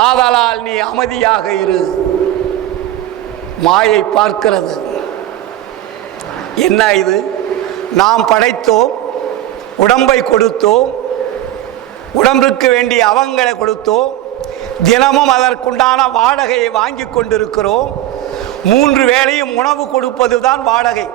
ஆதலால் நீ அமைதியாக இரு. மாயை பார்க்கிறது, என்ன இது? நாம் படைத்தோம், உடம்பை கொடுத்தோம், உடம்புக்கு வேண்டிய அவங்களை கொடுத்தோம், தினமும் அதற்குண்டான வாடகையை வாங்கி கொண்டிருக்கிறோம். 3 வேளையும் உணவு கொடுப்பது தான் வாடகை.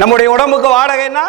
நம்முடைய உடம்புக்கு வாடகைன்னா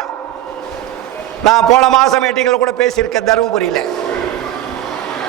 நான் போன மாதம் மீட்டிங்கில் கூட பேசியிருக்கேன் தருமபுரியில்.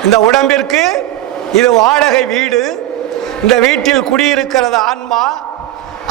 இந்த உடம்பிற்கு இது வாடகை வீடு. இந்த வீட்டில் குடியிருக்கிறது ஆன்மா.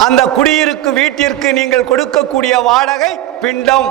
அந்த குடியிருக்கும் வீட்டிற்கு நீங்கள் கொடுக்கக்கூடிய வாடகை பிண்டம்,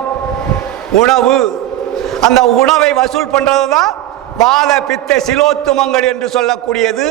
உணவு. அந்த உணவை வசூல் பண்ணுறது தான் வாத பித்த சிலோத்துமங்கள் என்று சொல்லக்கூடியது.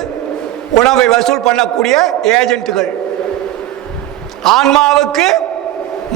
உணவை வசூல் பண்ணக்கூடிய ஏஜென்ட்டுகள். ஆன்மாவுக்கு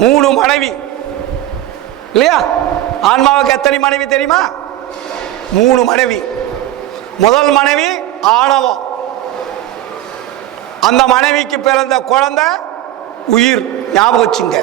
3 மனைவி இல்லையா? ஆன்மாவுக்கு எத்தனை மனைவி தெரியுமா? 3 மனைவி. முதல் மனைவி ஆணவம். அந்த மனைவிக்கு பிறந்த குழந்தை உயிர். ஞாபகம் வச்சுங்க.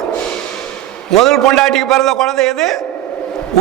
முதல் பொண்டாட்டிக்கு பிறந்த குழந்தை எது?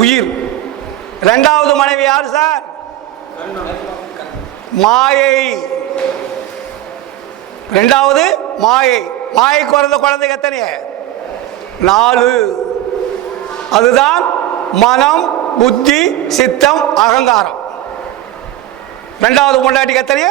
உயிர். 2வது மனைவி யார் சார்? மாயை. 2வது மாயை. மாயைக்கு பிறந்த குழந்தை எத்தனை? 4. அதுதான் மனம், புத்தி, சித்தம், அகங்காரம். 2வது பொண்டாட்டிக்கு எத்தனை?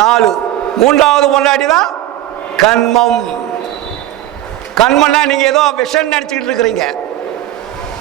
4. 3வது பொண்டாட்டி தான் கண்மம். கண்மம்னா நீங்க ஏதோ விஷம் நினைச்சுக்கிட்டு இருக்கிறீங்க.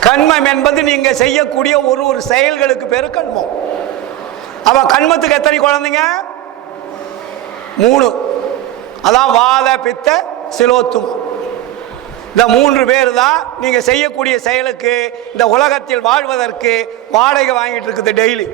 கண்மம் என்பது நீங்க செய்யக்கூடிய ஒரு செயல்களுக்கு பேரு கண்மம். அப்ப கண்மத்துக்கு எத்தனை குழந்தைங்க? 3. அதான் வாத பித்த சிலோத்துமம். இந்த 3 பேர் தான் நீங்க செய்யக்கூடிய செயலுக்கு, இந்த உலகத்தில் வாழ்வதற்கு வாடகை வாங்கிட்டு இருக்குது டெய்லி.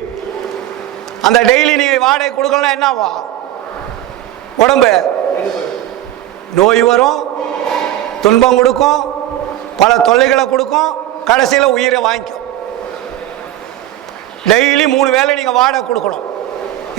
அந்த டெய்லி நீங்க வாடகை கொடுக்கலாம், என்னவா? உடம்பு நோய் வரும், துன்பம் கொடுக்கும், பல தொல்லைகளை கொடுக்கும், கடைசியில் உயிரை வாங்கிக்கும். டெய்லி 3 வேளை நீங்க வாடகை கொடுக்கணும்.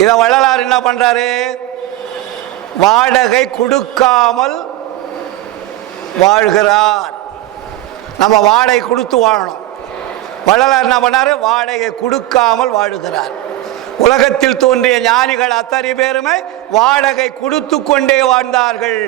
இதை வள்ளலார் என்ன பண்றாரு? வாடகை கொடுக்காமல் வாழ்கிறார். நம்ம வாடகை கொடுத்து வாழணும். வள்ளலார் என்ன பண்ணாரு? வாடகை கொடுக்காமல் வாழுகிறார். உலகத்தில் தோன்றிய ஞானிகள் அத்தனை பேருமே வாடகை கொடுத்து கொண்டே வாழ்ந்தார்கள்.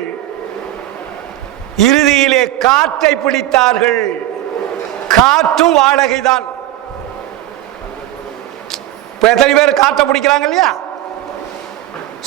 இறுதியிலே காற்றை பிடித்தார்கள். காற்றும் வாடகை தான். இப்ப எத்தனை பேர் காற்றை பிடிக்கிறாங்க இல்லையா?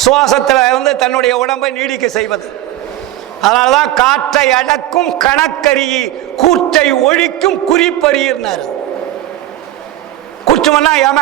சுவாசத்தில் தன்னுடைய உடம்பை நீடிக்க செய்வது. அதனாலதான் காற்றை அடக்கும் கணக்கறியி, கூற்றை ஒழிக்கும் குறிப்பறியினார். குற்றம்னா யம.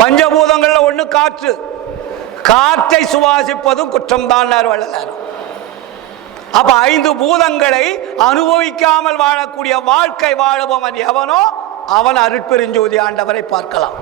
பஞ்சபூதங்கள்ல ஒண்ணு காற்று. காற்றை சுவாசிப்பதும் குற்றம் தான் வள்ளலார். அப்ப 5 பூதங்களை அனுபவிக்காமல் வாழக்கூடிய வாழ்க்கை வாழுபவன் எவனோ அவன் அருட்பெருஞ்சோதி ஆண்டவரை பார்க்கலாம்.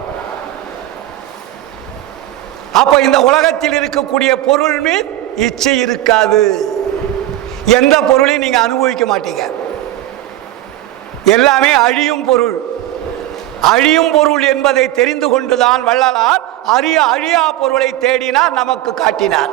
அப்ப இந்த உலகத்தில் இருக்கக்கூடிய பொருள் மீது இச்சை இருக்காது. எந்த பொருளையும் நீங்க அனுபவிக்க மாட்டீங்க. எல்லாமே அழியும் பொருள். அழியும் பொருள் என்பதை தெரிந்து கொண்டுதான் வள்ளலார் அழியா பொருளை தேடினார், நமக்கு காட்டினார்.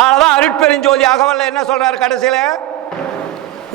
அதனால்தான் அருட்பெருஞ்சோதி அகவல்ல என்ன சொல்றார் கடைசியில?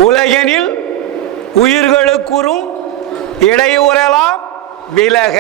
உலகினில் உயிர்களுக்குறும் இடையூறலாம் விலக.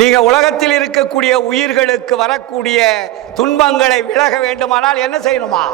நீங்க உலகத்தில் இருக்கக்கூடிய உயிர்களுக்கு வரக்கூடிய துன்பங்களை விலக வேண்டுமானால் என்ன செய்யணுமா?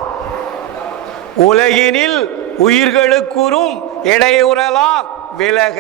உலகினில் உயிர்களுக்குறும் இடையூறலாம் விலக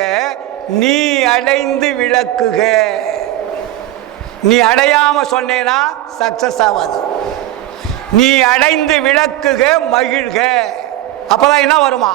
நீ அடைந்து விளக்குக. நீ அடையாம சொன்னேனா சக்சஸ் ஆகாது. நீ அடைந்து விளக்குக, மகிழ்க. அப்பதான் என்ன வருமா?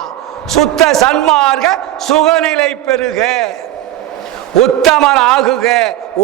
சுத்த சன்மார்க்க சுகநிலை பெறுக, உத்தமர் ஆகுக,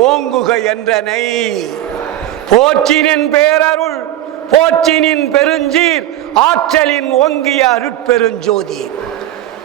ஓங்குக என்றனை. போற்றினின் பேரருள் போற்றினின் பெருஞ்சீர் ஆற்றலின் ஓங்கிய அருட்பெருஞ்சோதி.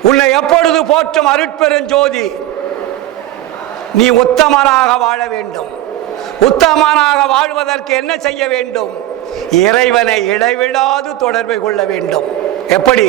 உன்னை எப்பொழுது போற்றும் அருட்பெருஞ்சோதி. நீ உத்தமனாக வாழ வேண்டும். உத்தமனாக வாழ்வதற்கு என்ன செய்ய வேண்டும்? இறைவனை இடைவிடாது தொடர்பு கொள்ள வேண்டும். எப்படி?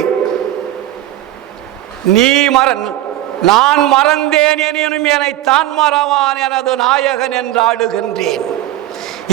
நான் மறந்தேன் எனினும் என்னை தான் மறவான் எனது நாயகன் என்று ஆடுகின்றேன்.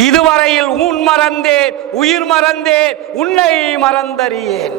இதுவரையில் உன் மறந்தேன், உயிர் மறந்தேன், உன்னை மறந்தறியேன்.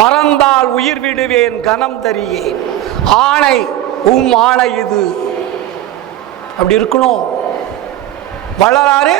மறந்தால் உயிர் விடுவேன், கனம் தரியேன். ஆணை ஆணை இது. அப்படி இருக்கணும். வள்ளலாறு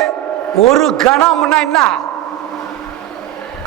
ஒரு கணம்னா என்ன?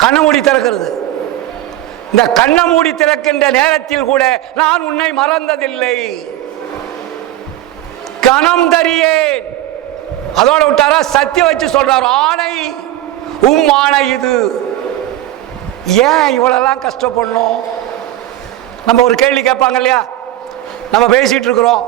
கண்ணை மூடி திறக்கிறது. இந்த கண்ணை மூடி திறக்கின்ற நேரத்தில் கூட நான் உன்னை மறந்ததில்லை, கனம் தரியேன். அதோட விட்டாரா? சத்தியம் வச்சு சொல்றார். ஆணை ஆணை இது. ஏன் இவ்வளவுதான் கஷ்டப்படணும்? நம்ம ஒரு கேள்வி கேட்பாங்க இல்லையா, நம்ம பேசிட்டு இருக்கிறோம்,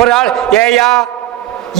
ஒரு ஆள் ஏயா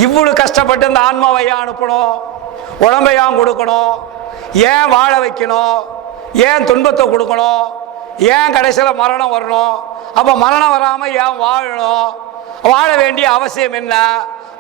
இவ்வளவு கஷ்டப்பட்டு இந்த ஆன்மாவை ஏன் அனுப்பணும், உடம்பையான் கொடுக்கணும், ஏன் வாழ வைக்கணும், ஏன் துன்பத்தை கொடுக்கணும், ஏன் கடைசியில் மரணம் வரணும், அப்போ மரணம் வராமல் ஏன் வாழணும், வாழ வேண்டிய அவசியம் என்ன,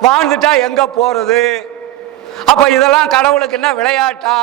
வாழ்ந்துட்டா எங்கே போகிறது, அப்போ இதெல்லாம் கடவுளுக்கு என்ன விளையாட்டா,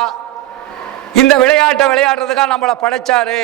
இந்த விளையாட்டை விளையாடுறதுக்காக நம்மளை படைச்சாரு,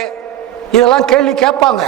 இதெல்லாம் கேள்வி கேட்பாங்க.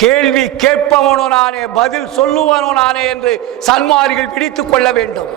கேள்வி கேட்பவனோ நானே, பதில் சொல்லுவனோ நானே என்று சன்மார்க்கிகள் பிடித்துக் கொள்ள வேண்டும்.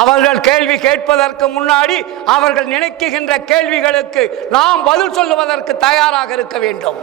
அவர்கள் கேள்வி கேட்பதற்கு முன்னாடி அவர்கள் நினைக்கின்ற கேள்விகளுக்கு நாம் பதில் சொல்லுவதற்கு தயாராக இருக்க வேண்டும்.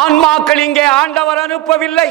ஆன்மாக்கள் இங்கே ஆண்டவர் அனுப்பவில்லை,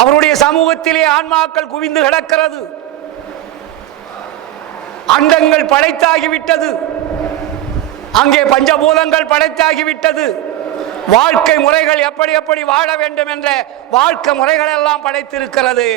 அவருடைய சமூகத்திலே ஆன்மாக்கள் குவிந்து கிடக்கிறது. அண்டங்கள் படைத்தாகிவிட்டது, அங்கே பஞ்சபூதங்கள் படைத்தாகிவிட்டது. வாழ்க்கை முறைகள் எப்படி எப்படி வாழ வேண்டும் என்ற வாழ்க்கை முறைகள் எல்லாம் படைத்திருக்கிறது.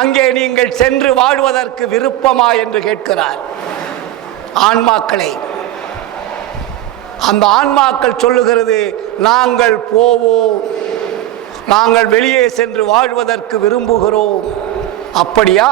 அங்கே நீங்கள் சென்று வாழ்வதற்கு விருப்பமா என்று கேட்கிறார் ஆன்மாக்களை. அந்த ஆன்மாக்கள் சொல்லுகிறது, நாங்கள் போவோம், நாங்கள் வெளியே சென்று வாழ்வதற்கு விரும்புகிறோம். அப்படியா,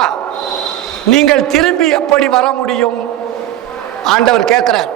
நீங்கள் திரும்பி எப்படி வர முடியும்? ஆண்டவர் கேட்கிறார்.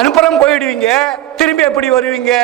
அனுப்புறம் போயிடுவீங்க, திரும்பி எப்படி வருவீங்க?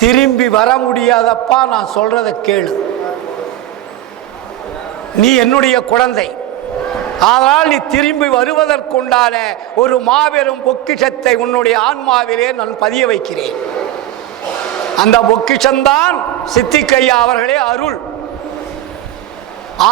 திரும்பி வர முடியாதப்பா, நான் சொல்றதை கேளு, நீ என்னுடைய குழந்தை, ஆனால் நீ திரும்பி வருவதற்குண்டான ஒரு மாபெரும் பொக்கிஷத்தை உன்னுடைய ஆன்மாவிலே நான் பதிய வைக்கிறேன். அந்த பொக்கிஷம்தான் சித்திக்கையா அவர்களே அருள்.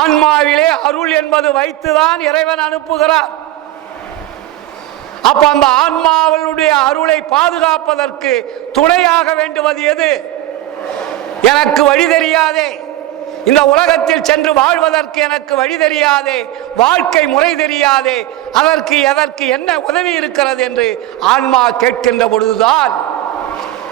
ஆன்மாவிலே அருள் என்பது வைத்துதான் இறைவன் அனுப்புகிறார். அப்ப அந்த ஆன்மாவுடைய அருளை பாதுகாப்பதற்கு துணையாக வேண்டுவது எது? எனக்கு வழி தெரியாதே, இந்த உலகத்தில் சென்று வாழ்வதற்கு எனக்கு வழி தெரியாதே, வாழ்க்கை முறை தெரியாதே, அதற்கு எதற்கு என்ன உதவி இருக்கிறது என்று ஆன்மா கேட்கின்ற பொழுதுதான்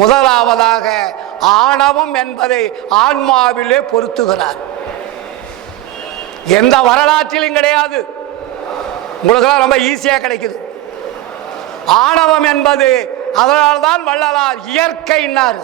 முதலாவதாக ஆணவம் என்பதை ஆன்மாவிலே பொருத்துகிறார். எந்த வரலாற்றிலும் கிடையாது, உங்களுக்கெல்லாம் ரொம்ப ஈஸியா கிடைக்குது. ஆணவம் என்பது அதனால்தான் வள்ளலார் இயற்கைன்னார்.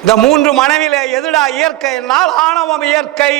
இந்த மூன்று மனைவிலே எதுடா இயற்கை என்னால் ஆணவம் இயற்கை.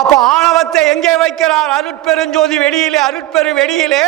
அப்ப ஆணவத்தை எங்கே வைக்கிறார்? அருட்பெருஞ்சோதி வெளியிலே, அருட்பெரு வெளியிலே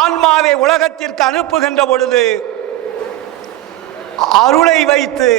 ஆன்மாவை உலகத்திற்கு அனுப்புகின்ற பொழுது அருளை வைத்து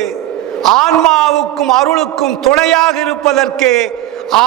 ஆன்மாவுக்கும் அருளுக்கும் துணையாக இருப்பதற்கு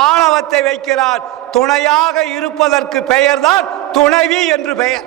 ஆணவத்தை வைக்கிறார். துணையாக இருப்பதற்கு பெயர்தான் துணைவி என்று பெயர்.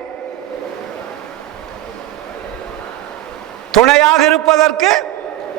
துணையாக இருப்பதற்கு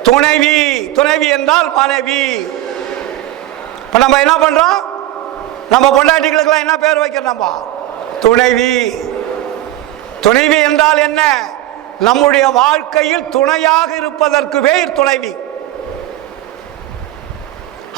துணைவி, துணைவி என்றால் மனைவி. இப்ப நம்ம என்ன பண்றோம்? நம்ம பொண்டாட்டிகளுக்கெல்லாம் என்ன பேர் வைக்கிறோம்? நம்ம துணைவி. துணைவி என்றால் என்ன? நம்முடைய வாழ்க்கையில் துணையாக இருப்பதற்கு பெயர் துணைவி.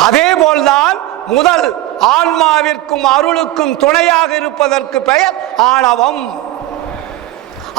அதே போல்தான் முதல் ஆன்மாவிற்கும் அருளுக்கும் துணையாக இருப்பதற்கு பெயர் ஆணவம்.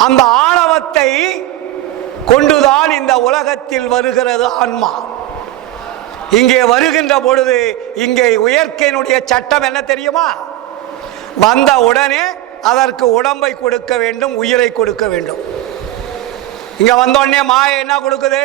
அந்த ஆணவத்தை கொண்டுதான் இந்த உலகத்தில் வருகிறது ஆன்மா. இங்கே வருகின்ற பொழுது இங்கே இயற்கையினுடைய சட்டம் என்ன தெரியுமா? வந்த உடனே அதற்கு உடம்பை கொடுக்க வேண்டும், உயிரை கொடுக்க வேண்டும். இங்க வந்தோடனே மாயை என்ன கொடுக்குது?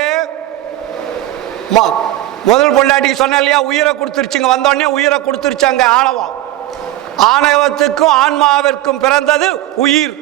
முதல் பொண்டாட்டிக்கு சொன்ன இல்லையா, உயிரை கொடுத்துருச்சுங்க. வந்தோடனே உயிரை கொடுத்துருச்சாங்க ஆணவம். ஆணவத்துக்கும் ஆன்மாவிற்கும் பிறந்தது உயிர்.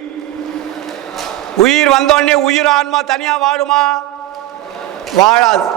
உயிர் வந்தோடனே உயிர் ஆன்மா தனியா வாழுமா? வாழாது.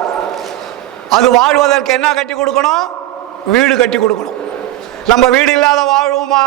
அது வாழ்வதற்கு என்ன கட்டி கொடுக்கணும்? வீடு கட்டி கொடுக்கணும். நம்ம வீடு இல்லாத வாழுவோமா?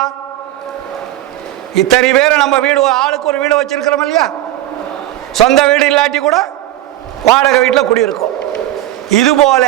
இத்தனை பேர் நம்ம வீடு, ஆளுக்கு ஒரு வீடு வச்சிருக்கிறோம் இல்லையா? சொந்த வீடு இல்லாட்டி கூட வாடகை வீட்டில் குடியிருக்கோம். இதுபோல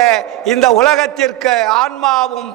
இந்த உலகத்திற்கு ஆன்மாவும்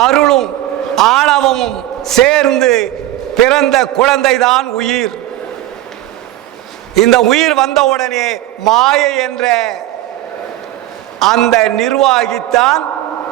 அருளும் ஆணவமும் சேர்ந்து பிறந்த குழந்தை தான் உயிர். இந்த உயிர் வந்தவுடனே மாயை என்ற அந்த நிர்வாகித்தான்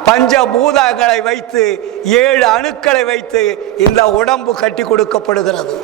பஞ்சபூதங்களை வைத்து 7 அணுக்களை வைத்து இந்த உடம்பு கட்டி கொடுக்கப்படுகிறது.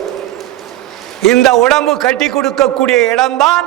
இந்த உடம்பு கட்டி கொடுக்கக்கூடிய இடம்தான்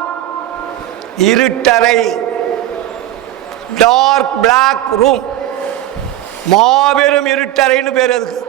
இருட்டறை, டார்க் பிளாக் ரூம். மாபெரும் இருட்டறைன்னு பேர். அதுக்கு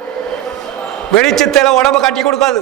வெளிச்சத்தில் உடம்பு கட்டி கொடுக்காது.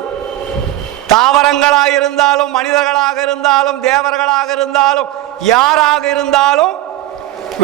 தாவரங்களாக இருந்தாலும் மனிதர்களாக இருந்தாலும் தேவர்களாக இருந்தாலும் யாராக இருந்தாலும்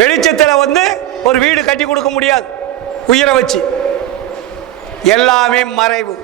வெளிச்சத்தில் ஒரு வீடு கட்டி கொடுக்க முடியாது உயிரை வச்சு. எல்லாமே மறைவு.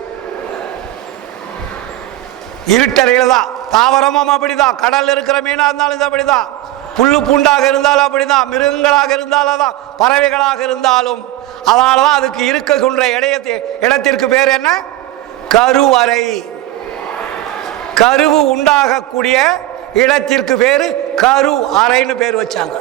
இருட்டறையில் தான். தாவரமும் அப்படிதான், கடல் இருக்கிற மீனாக இருந்தாலும் அப்படிதான், புல்லு பூண்டாக இருந்தாலும் அப்படிதான், மிருகங்களாக இருந்தாலும் தான், பறவைகளாக இருந்தாலும். அதனால தான் அதுக்கு இருக்கின்ற இடத்திற்கு பேர் என்ன? கருவறை. கருவு உண்டாகக்கூடிய இடத்திற்கு பேரு கரு அறைன்னு பேர் வச்சாங்க.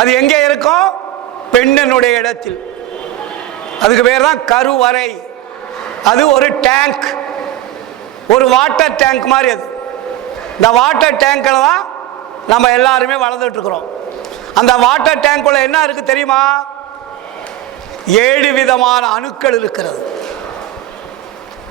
அது எங்கே இருக்கும்? பெண்ணினுடைய இடத்தில். அதுக்கு பேர் தான் கருவறை. அது ஒரு டேங்க், ஒரு வாட்டர் டேங்க் மாதிரி. அது இந்த வாட்டர் டேங்கில் தான் நம்ம எல்லாருமே வளர்ந்துட்டு இருக்கிறோம். அந்த வாட்டர் டேங்க்குள்ள என்ன இருக்கு தெரியுமா? 7 விதமான அணுக்கள் இருக்கிறது.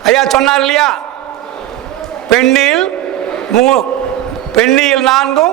ஐயா சொன்னார் இல்லையா? பெண்ணில் 4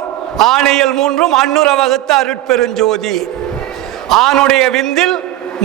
ஆணையில் 3 அன்னுர வகுத்த அருட்பெருஞ்சோதி. ஆணுடைய விந்தில்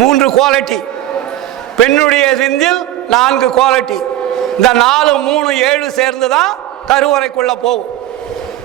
3 குவாலிட்டி, பெண்ணுடைய விந்தில் 4 குவாலிட்டி. இந்த 4, 3, 7 சேர்ந்து தான் கருவறைக்குள்ள போகும்.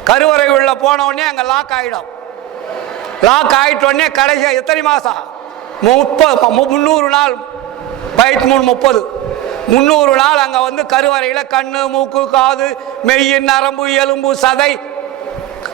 கருவறைக்குள்ள போன உடனே அங்கே லாக் ஆகிடும். லாக் ஆகிட்ட உடனே கடைசி எத்தனை மாதம்? 300 நாள். 30 300 நாள் அங்கே கருவறையில் கண்ணு, மூக்கு, காது, மெய், நரம்பு, எலும்பு, சதை,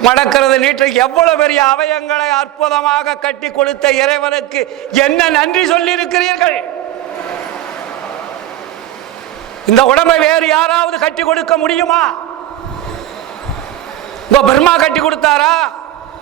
மடக்கிறது, நீட்டு, எவ்வளவு பெரிய அவயங்களை அற்புதமாக கட்டி கொடுத்த இறைவனுக்கு என்ன நன்றி சொல்லி இருக்கிறீர்கள்? இந்த உடம்பை வேறு யாராவது கட்டி கொடுக்க முடியுமா? பிரம்மா கட்டி கொடுத்தாரா?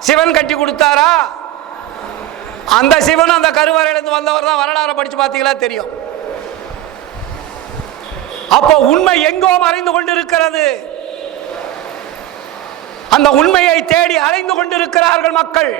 சிவன் கட்டி கொடுத்தாரா? அந்த சிவன் அந்த கருவறையிலிருந்து வந்தவர் தான். வரலாறு படிச்சு பார்த்தீங்களா தெரியும். அப்போ உண்மை எங்கோ மறைந்து கொண்டிருக்கிறது. அந்த உண்மையை தேடி அலைந்து கொண்டிருக்கிறார்கள் மக்கள்.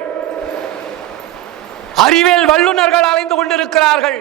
அறிவியல் வல்லுநர்கள் அலைந்து கொண்டிருக்கிறார்கள்.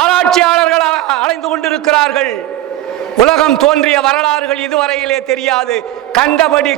ஆராய்ச்சியாளர்கள் அலைந்து கொண்டிருக்கிறார்கள். உலகம் தோன்றிய வரலாறுகள் இதுவரையிலே தெரியாது. கண்டபடி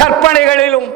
கற்பனைகளிலும்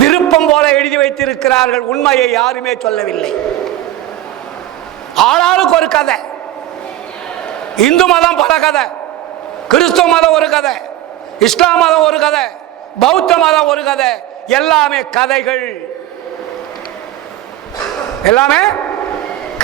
விருப்பம் போல எழுதி வைத்திருக்கிறார்கள். உண்மையை யாருமே சொல்லவில்லை. ஆளாளுக்கு ஒரு கதை. இந்து மதம் பல கதை, கிறிஸ்துவ மதம் ஒரு கதை, இஸ்லாம் மதம் ஒரு கதை, பௌத்த மதம் ஒரு கதை. எல்லாமே கதைகள். எல்லாமே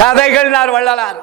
கதைகள் வள்ளலார்.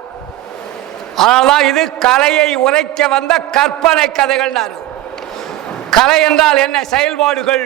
அதனால்தான் இது கலையை உரைக்க வந்த கற்பனை கதைகள். கலை என்றால் என்ன? செயல்பாடுகள்.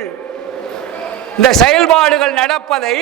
இந்த செயல்பாடுகள் நடப்பதை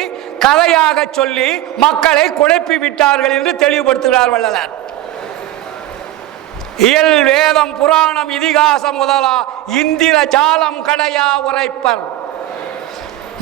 கதையாக சொல்லி மக்களை குழப்பி விட்டார்கள் என்று தெளிவுபடுத்துகிறார் வள்ளலார். இயல் வேதம் புராணம் இதிகாசம் முதலா இந்திர ஜாலம் கடையா உரைப்பர்.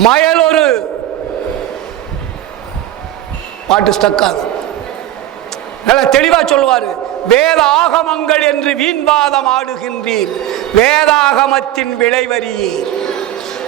மயல் ஒரு பாட்டு ஸ்டக்காது. நல்ல தெளிவா சொல்லுவாரு. வேத ஆகமங்கள் என்று வீண்வாதம் ஆடுகின்றீர், வேதாகமத்தின் விளைவறியீர்.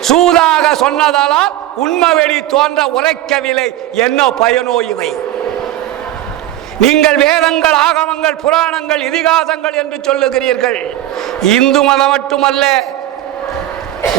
சூதாக சொன்னதால் உண்மை வெளி தோன்ற உரைக்கவில்லை, என்ன பயனோ இவை? நீங்கள் வேதங்கள், ஆகமங்கள், புராணங்கள், இதிகாசங்கள் என்று சொல்லுகிறீர்கள். இந்து மதம் மட்டுமல்ல,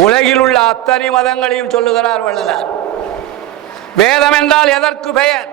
உலகில் உள்ள அத்தனை மதங்களையும் சொல்லுகிறார் வள்ளலார். வேதம் என்றால் எதற்கு பெயர்?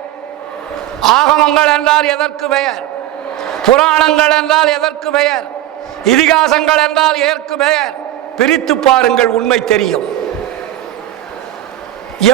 ஆகமங்கள் என்றால் எதற்கு பெயர்? புராணங்கள் என்றால் எதற்கு பெயர்? இதிகாசங்கள் என்றால் எதற்கு பெயர்? பிரித்து பாருங்கள், உண்மை தெரியும்.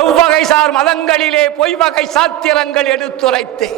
எவ்வகை சார் மதங்களிலே பொய்வகை சாத்திரங்கள் எடுத்துரைத்து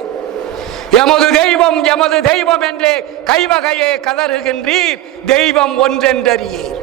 எமது தெய்வம் எமது தெய்வம் என்றே கைவகையே கதறுகின்றீர், தெய்வம் ஒன்றென்றறியீர்.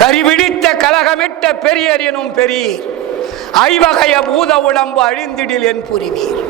கரிபிடித்த கலகமிட்ட பெரியர் எனும் பெரியர், ஐவகைய பூத உடம்பு அழிந்திடில் என் புரிவீர்.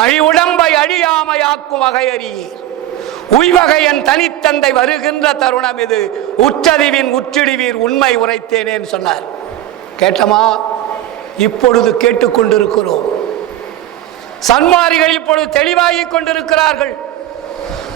அழி உடம்பை அழியாமையாக்கும் வகையறியீர். உய்வகையன் தனித்தந்தை வருகின்ற தருணம் இது, உற்றறிவின் உற்றிடுவீர், உண்மை உரைத்தேனேன்னு சொன்னார். கேட்டமா? இப்பொழுது கேட்டுக்கொண்டிருக்கிறோம். சன்மாரிகள் இப்பொழுது தெளிவாகிக் கொண்டிருக்கிறார்கள்.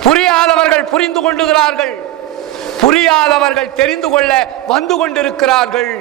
புரியாதவர்கள் புரிந்து கொண்டுகிறார்கள், புரியாதவர்கள் தெரிந்து கொள்ள வந்து கொண்டிருக்கிறார்கள்.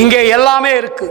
இங்கே எல்லாமே இருக்கு.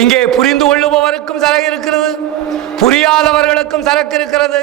இங்கே புரிந்து கொள்ளுபவருக்கும் சரக்கு இருக்கிறது, புரியாதவர்களுக்கும் சரக்கு இருக்கிறது,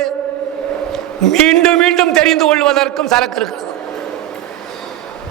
மீண்டும் மீண்டும் தெரிந்து கொள்வதற்கும் சரக்கு இருக்கிறது.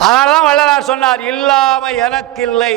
அதனால்தான் வள்ளலார் சொன்னார், இல்லாம எனக்கு இல்லை,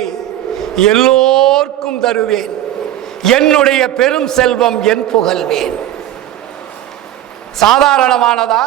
எல்லோர்க்கும் தருவேன், என்னுடைய பெரும் செல்வம் என் புகழ்வேன். சாதாரணமானதா?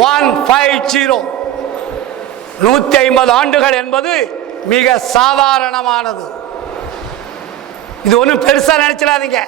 150 150 ஆண்டுகள் என்பது மிக சாதாரணமானது. இது ஒன்றும் பெருசா நினைச்சிடாதீங்க.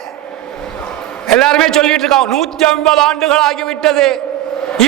எல்லாருமே சொல்லிட்டு இருக்கோம் 150 ஆண்டுகள் ஆகிவிட்டது,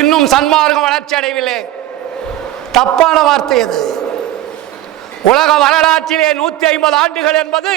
இன்னும் சன்மார்க்கம் வளர்ச்சி அடையவில்லை. தப்பான வார்த்தை அது. உலக வரலாற்றிலே 150 ஆண்டுகள் என்பது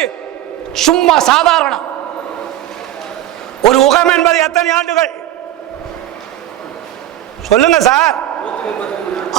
சும்மா சாதாரணம். ஒரு யுகம் என்பது எத்தனை ஆண்டுகள் சொல்லுங்க சார்?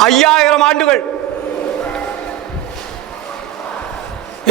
5000 ஆண்டுகள்.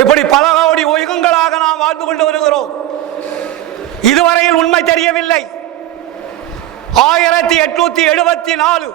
இப்படி பல கோடி யுகங்களாக நாம் வாழ்ந்து கொண்டு வருகிறோம். இதுவரையில் உண்மை தெரியவில்லை. 1874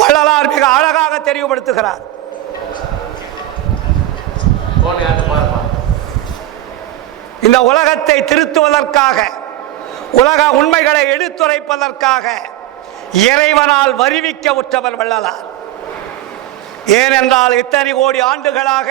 வள்ளலார் மிக அழகாக தெளிவுபடுத்துகிறார். இந்த உலகத்தை திருத்துவதற்காக, உலக உண்மைகளை எடுத்துரைப்பதற்காக இறைவனால் வருவிக்க உற்றவர் வள்ளலார். ஏனென்றால் இத்தனை கோடி ஆண்டுகளாக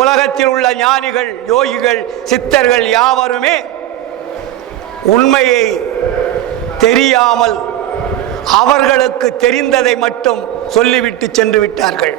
உலகத்தில் உள்ள ஞானிகள், யோகிகள், சித்தர்கள் யாவருமே உண்மையை தெரியாமல் அவர்களுக்கு தெரிந்ததை மட்டும் சொல்லிவிட்டு சென்று விட்டார்கள்.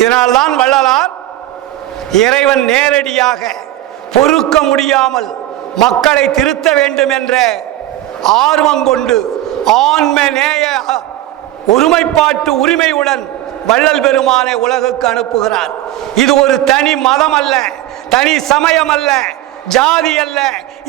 இதனால்தான் வள்ளலார் இறைவன் நேரடியாக பொறுக்க முடியாமல் மக்களை திருத்த வேண்டும் என்ற ஆர்வம் கொண்டு ஆன்ம நேய ஒருமைப்பாட்டு உரிமையுடன் வள்ளல் பெருமானை உலகுக்கு அனுப்புகிறார். இது ஒரு தனி மதம் அல்ல, தனி சமயம் அல்ல, ஜாதி அல்ல,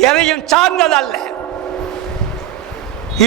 எதையும் சார்ந்ததல்ல.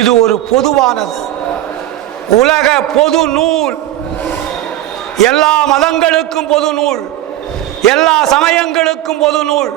இது ஒரு பொதுவானது, உலக பொது நூல். எல்லா மதங்களுக்கும் பொது நூல், எல்லா சமயங்களுக்கும் பொது நூல்,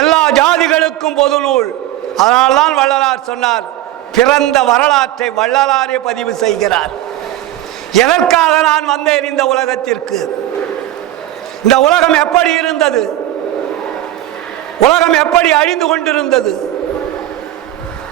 எல்லா ஜாதிகளுக்கும் பொது நூல். அதனால்தான் வள்ளலார் சொன்னார், பிறந்த வரலாற்றை வள்ளலாரே பதிவு செய்கிறார். எதற்காக நான் வந்தேன் இந்த உலகத்திற்கு? இந்த உலகம் எப்படி இருந்தது? உலகம் எப்படி அழிந்து கொண்டிருந்தது?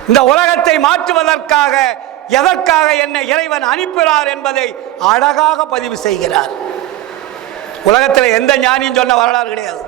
இந்த உலகத்தை மாற்றுவதற்காக எதற்காக என்னை இறைவன் அனுப்பினார் என்பதை அழகாக பதிவு செய்கிறார். உலகத்தில் எந்த ஞானியும் சொன்ன வரலாறு கிடையாது.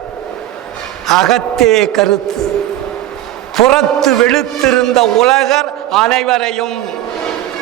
அகத்தே கருத்து, புறத்து வெளுத்திருந்த உலகர் அனைவரையும்.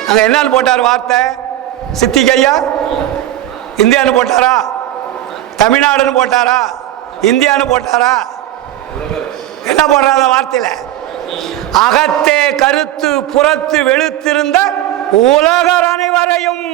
அங்க என்னன்னு போட்டார் வார்த்தை? சித்திகையா இந்தியான்னு போட்டாரா? தமிழ்நாடுன்னு போட்டாரா? இந்தியான்னு போட்டாரா? என்ன போடுற அந்த வார்த்தையில? அகத்தே கருத்து, புறத்து வெளுத்திருந்த உலகர் அனைவரையும்.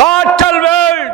Total world.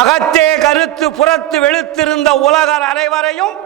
அகத்தே கருத்து, புறத்து வெளுத்திருந்த உலகர் அனைவரையும்.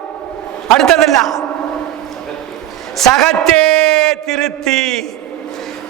அடுத்தது என்ன? சகத்தே திருத்தி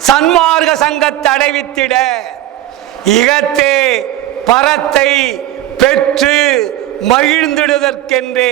சன்மார்க்க சங்கத்தை அடைவித்திட இகத்தே பரத்தை பெற்று மகிழ்ந்திடுவதற்கென்றே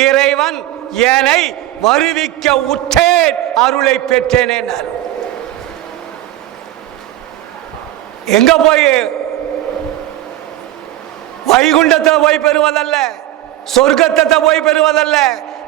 இறைவன் என்னை வருவிக்க உற்றேன், அருளை பெற்றேன். எங்க போய்? வைகுண்டத்தை போய் பெறுவதல்ல, சொர்க்கத்தை போய் பெறுவதல்ல,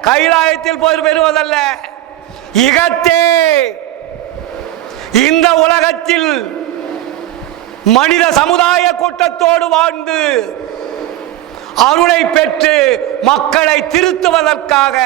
கைலாயத்தில் போய் பெறுவதல்ல. இகத்தே இந்த உலகத்தில் மனித சமுதாய கூட்டத்தோடு வாழ்ந்து அருளை பெற்று மக்களை திருத்துவதற்காக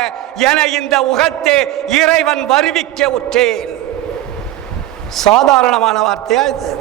என இந்த உகத்தே இறைவன் வருவிக்க உற்றேன். சாதாரணமான வார்த்தையா இது?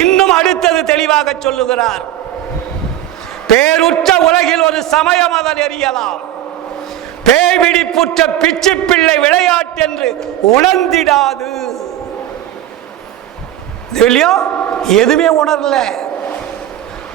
இன்னும் அடுத்தது தெளிவாக சொல்லுகிறார். பேருற்ற உலகில் ஒரு சமயம் அதன் எரியலாம், பேய்பிடிப்புற்ற பிச்சு பிள்ளை விளையாட்டு என்று உணர்ந்திடாது. எதுவுமே உணரல,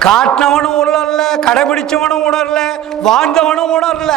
காட்டினவனும் உணரல, கடைபிடிச்சவனும் உணரல, வாழ்ந்தவனும் உணரல.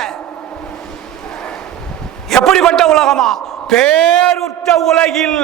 எப்படிப்பட்ட உலகமா? பேருற்ற உலகில்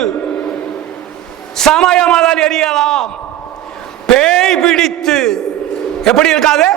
சமயம் அதன் எரியலாம், பேய் பிடித்து. எப்படி இருக்காது?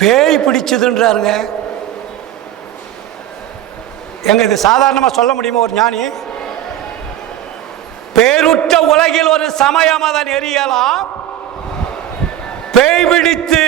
பேய் பிடிச்சதுன்றாருங்க. எங்க இது சாதாரணமா சொல்ல முடியுமா ஒரு ஞானி? பேருற்ற உலகில் ஒரு சமயம் அதன் எரியலாம், பேய் பிடித்து.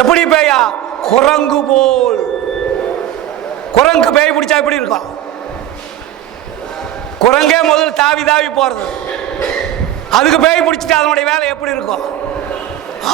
எப்படி பேயா? குரங்கு போல். குரங்கு பேய் பிடிச்சா எப்படி இருக்கும்? குரங்கே முதல் தாவி தாவி போறது, அதுக்கு பேய் பிடிச்சிட்டு அதனுடைய வேலை எப்படி இருக்கும்?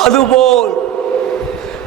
அதுபோல்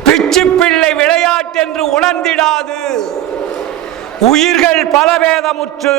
பிச்சு பிள்ளை விளையாட்டு என்று உணர்ந்திடாது உயிர்கள் பலவேதமுற்று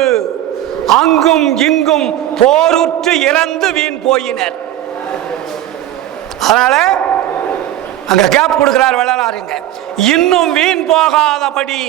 அங்கும் இங்கும் போருற்று இறந்து வீண் போயினர். அதனால அங்க கேப் கொடுக்கிறார் வள்ளலாருங்க. இன்னும் வீண் போகாதபடி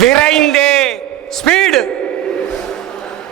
விரைந்தே, ஸ்பீடு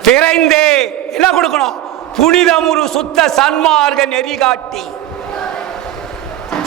விரைந்தே என்ன கொடுக்கணும்? புனிதமுறு சுத்த சன்மார்க்க நெறி காட்டி.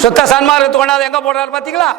சுத்த சன்மார்க்கத்தை கொண்டாது எங்க போடுறாரு பாத்தீங்களா?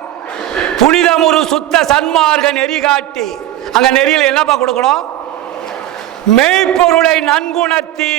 புனிதமுறு சுத்த சன்மார்க்க நெறி காட்டி. அங்க நெறியில் என்னப்பா கொடுக்கணும்? மெய்ப்பொருளை நன்குணர்த்தி.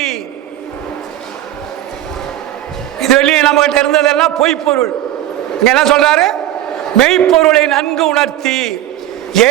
இது வெளியே நம்ம கிட்ட இருந்ததெல்லாம் பொய்ப்பொருள். இங்க என்ன சொல்றாரு? மெய்ப்பொருளை நன்கு உணர்த்தி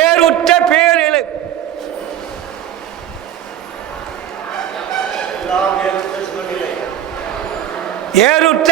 ஏறுற்ற பேரில் ஏறுற்ற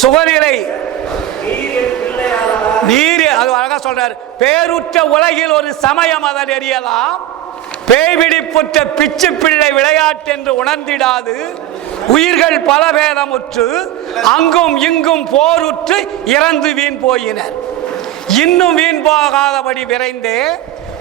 சுகநிலை நீர், அது அழகா சொல்றாரு. பேருற்ற உலகில் ஒரு சமயம் அதன் எரியலாம், பேய்பிடிப்புற்ற பிச்சு பிள்ளை விளையாட்டு என்று உணர்ந்திடாது உயிர்கள் பலபேதமுற்று அங்கும் இங்கும் போருற்று இறந்து வீண் போயினர். இன்னும் வீண் போகாதபடி விரைந்தே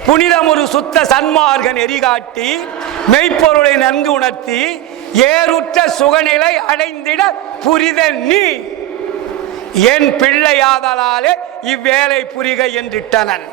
புனிதமுறு சுத்த சன்மார்க்க நெறி காட்டி மெய்ப்பொருளை நன்கு உணர்த்தி ஏறுற்ற சுகநிலை அடைந்திட புரித நீ என் பிள்ளையாதலாலே இவ்வேளை புரிக என்றிட்டனன்.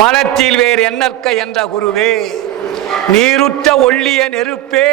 மனத்தில் வேறு என்னற்க என்ற குருவே, நீருற்ற ஒள்ளிய நெருப்பே,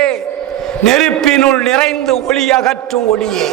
நெருப்பினுள் நிறைந்து ஒளி அகற்றும் ஒளியே,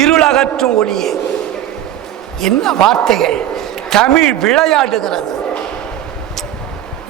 இருள் அகற்றும் ஒளியே. என்ன வார்த்தைகள்! தமிழ் விளையாடுகிறது.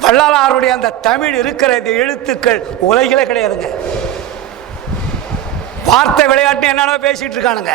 வள்ளலாருடைய அந்த தமிழ் இருக்கிறது எழுத்துக்கள் உலகிலே கிடையாதுங்க. வார்த்தை விளையாட்டு என்னென்ன பேசிட்டு இருக்கானுங்க.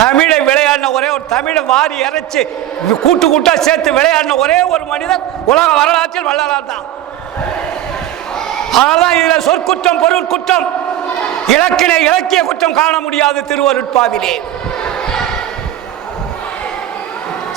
தமிழை விளையாடின ஒரே ஒரு, தமிழை வாரி இறைச்சி கூட்டு கூட்டா சேர்த்து விளையாடின ஒரே ஒரு மனிதன் உலக வரலாற்றில் வள்ளலார் தான். அதனால்தான் இதில் சொற்குற்றம், பொருள் குற்றம், இலக்கிய குற்றம் காண முடியாது திருவருட்பாவிலே.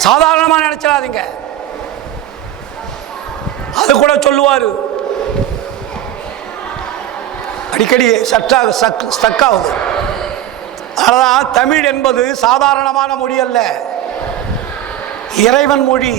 சாதாரணமா நினைச்சிடாதீங்க. அது கூட சொல்லுவாரு, அடிக்கடி ஸ்டக் ஆகுது. அதனால்தான் தமிழ் என்பது சாதாரணமான மொழி அல்ல, இறைவன் மொழி,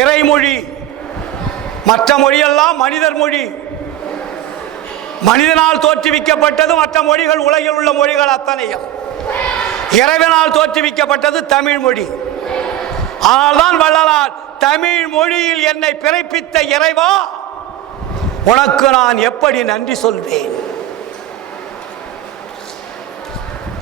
இறைமொழி. மற்ற மொழியெல்லாம் மனிதர் மொழி, மனிதனால் தோற்றுவிக்கப்பட்டது. மற்ற மொழிகள் உலகில் உள்ள மொழிகள் அத்தனையும் இறைவனால் தோற்றுவிக்கப்பட்டது தமிழ் மொழி. ஆனால்தான் வள்ளலார் தமிழ் மொழியில் என்னை பிறப்பித்த இறைவா உனக்கு நான் எப்படி நன்றி சொல்வேன்.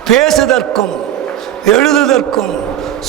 பேசுதற்கும் எழுதுதற்கும்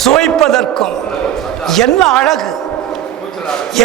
சுவைப்பதற்கும் என்ன அழகு,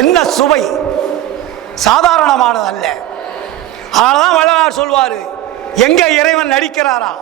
என்ன சுவை! சாதாரணமானது அல்ல. அதனால்தான் வள்ளலார் சொல்வாரு, எங்க இறைவன் நடிக்கிறாரா?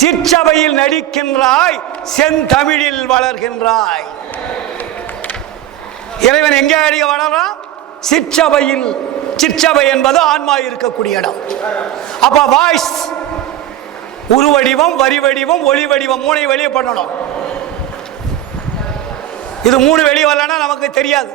சிற்சபையில் நடிக்கின்றாய், செந்தமிழில் வளர்கின்றாய். இறைவன் எங்கே அடிக்க வளர்றான்? சிற்சபையில். சிற்சபை என்பது ஆன்மா இருக்கக்கூடிய இடம். அப்ப வாய்ஸ், உருவடிவம், வரி வடிவம், ஒளி வடிவம், மூணை வெளியே பண்ணணும். இது மூணு வெளியே வரலன்னா நமக்கு தெரியாது.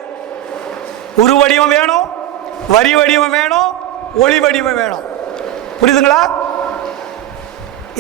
உருவடிவம் வேணும், வரி வடிவம் வேணும், ஒளி வடிவம் வேணும். புரியுதுங்களா?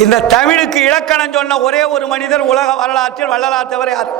இந்த தமிழுக்கு இலக்கணம் சொன்ன ஒரே ஒரு மனிதர் உலக வரலாற்றில் வள்ளலார் தவிர யார்?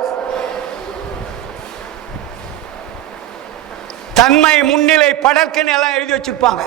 தன்மை, முன்னிலை, படற்குன்னு எல்லாம் எழுதி வச்சிருப்பாங்க.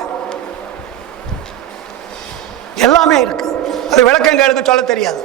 எல்லாமே இருக்கு. அது விளக்கங்களுக்கு சொல்ல தெரியாது.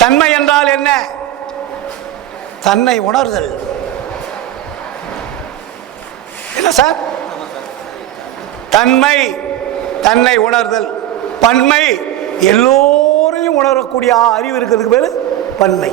தன்மை என்றால் என்ன? தன்னை உணர்தல். என்ன சார்? தன்மை, தன்னை உணர்தல். பன்மை, எல்லோரையும் உணரக்கூடிய அறிவு இருக்கிறதுக்கு பேரு பன்மை.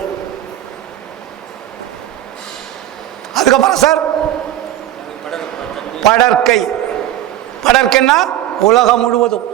அதுக்கப்புறம் சார் படற்கை. படற்கைன்னா உலகம் முழுவதும்.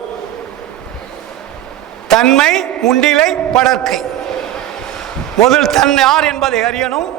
தன்மை, முன்னிலை, படற்கை. முதல் தன் யார் என்பதை அறியணும்,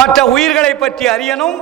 மற்ற உயிர்களை பற்றி அறியணும்,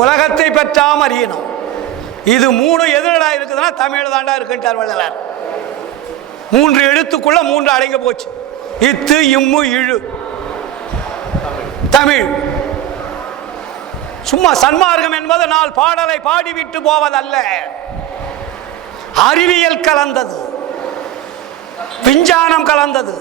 உலகத்தை பற்றாம அறியணும். இது மூணு எதிரடா இருக்குதுன்னா தமிழ் தாண்டா இருக்குன்றார் வள்ளலார். 3 எழுத்துக்குள்ள 3 அடங்கி போச்சு. இத்து இம்மு இழு தமிழ். சும்மா சன்மார்க்கம் என்பது 4 பாடலை பாடிவிட்டு போவதல்ல. அறிவியல் கலந்தது, விஞ்ஞானம் கலந்தது,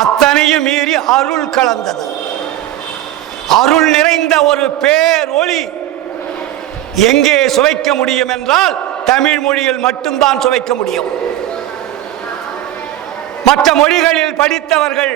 அத்தனையும் மீறி அருள் கலந்தது. அருள் நிறைந்த ஒரு பேரொளி எங்கே சுவைக்க முடியும் என்றால் தமிழ் மொழியில் மட்டும்தான் சுவைக்க முடியும். மற்ற மொழிகளில் படித்தவர்கள்,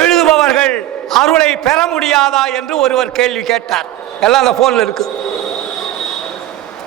எழுதுபவர்கள் அருளை பெற முடியாதா என்று ஒருவர் கேள்வி கேட்டார். எல்லாம் அந்த போன்ல இருக்கு,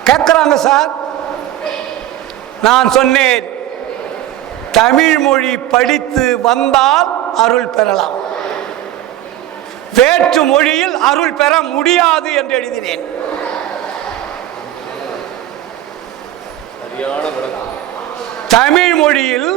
கேட்கிறாங்க சார். நான் சொன்னேன், தமிழ் மொழி படித்து வந்தால் அருள் பெறலாம், வேற்று மொழியில் அருள் பெற முடியாது என்று எழுதினேன். தமிழ் மொழியில்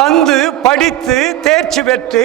வந்து படித்து தேர்ச்சி பெற்று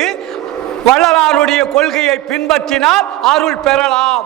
வள்ளலாருடைய கொள்கையை பின்பற்றினால் அருள் பெறலாம்.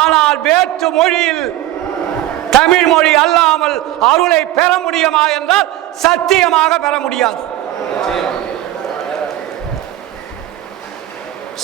ஆனால் வேற்று மொழியில் தமிழ் மொழி அல்லாமல் அருளை பெற முடியுமா என்றால் சத்தியமாக பெற முடியாது.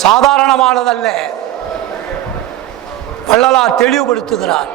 சாதாரணமானதல்ல. வள்ளலார் தெளிவுபடுத்துகிறார்.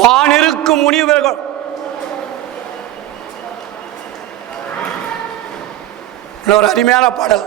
வானிருக்கும் முனிவர்கள் ஒரு அருமையான பாடல்.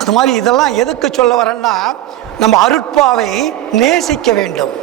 அது மாதிரி இதெல்லாம் எதுக்கு சொல்ல வரேன்னா, நம்ம அருட்பாவை நேசிக்க வேண்டும்.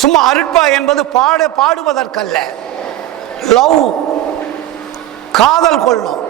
சும்மா அருட்பா என்பது பாடுவதற்கல்ல, லவ், காதல் கொள்ளணும்.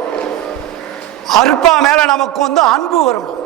அருட்பா மேல நமக்கு அன்பு வரணும்.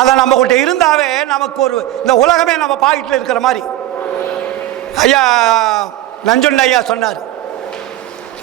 அதை நம்ம கிட்ட இருந்தாவே நமக்கு ஒரு இந்த உலகமே நம்ம பாக்கெட்டில் இருக்கிற மாதிரி. ஐயா நஞ்சுண்ட ஐயா சொன்னார்,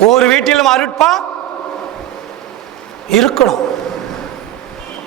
ஒரு வீட்டிலும் அருட்பா இருக்கணும்.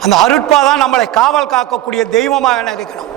அந்த அருட்பா தான் நம்மளை காவல் காக்கக்கூடிய தெய்வமாக நினைக்கணும்.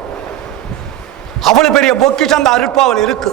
அவ்வளவு பெரிய பொக்கிஷம் அந்த அருட்பாவில் இருக்கு.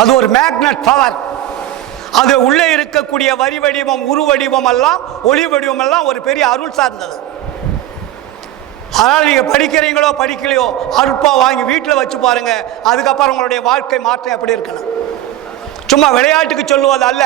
அது ஒரு மேக்னட் பவர். அது உள்ளே இருக்கக்கூடிய வரி வடிவம், உரு வடிவம் எல்லாம், ஒளி வடிவம் எல்லாம் ஒரு பெரிய அருள் சார்ந்தது. அதனால் நீங்கள் படிக்கிறீங்களோ படிக்கலையோ அருட்பா வாங்கி வீட்டில் வச்சு பாருங்க. அதுக்கப்புறம் உங்களுடைய வாழ்க்கை மாற்றம் எப்படி இருக்கணும். சும்மா விளையாட்டுக்கு சொல்லுவது அல்ல.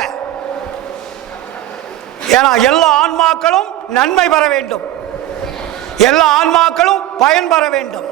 ஏன்னா எல்லா ஆன்மாக்களும் நன்மை பெற வேண்டும், எல்லா ஆன்மாக்களும் பயன் பெற வேண்டும்.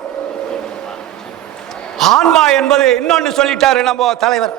ஆன்மா என்பது இன்னொன்று சொல்லிட்டாரு நம்ம தலைவர்,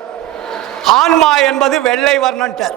ஆன்மா என்பது வெள்ளை வர்ணன்ட்டார்.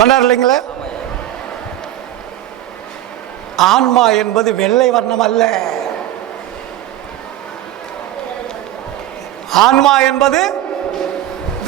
சொன்னார் இல்லைங்களே, ஆன்மா என்பது வெள்ளை வர்ணம் அல்ல. ஆன்மா என்பது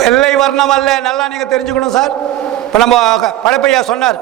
வெள்ளை வர்ணம் அல்ல. நல்லா நீங்க தெரிஞ்சுக்கணும் சார். இப்ப நம்ம படைப்பையா சொன்னார்,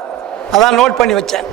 அதான் நோட் பண்ணி வச்சேன்.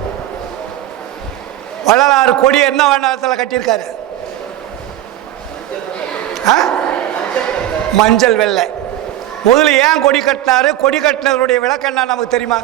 வள்ளலார் கொடி என்ன வண்ணத்தில் கட்டியிருக்காரு? மஞ்சள் வெள்ளை. முதல்ல ஏன் கொடி கட்டினாரு? கொடி கட்டினதனுடைய விளக்கம் என்ன நமக்கு தெரியுமா?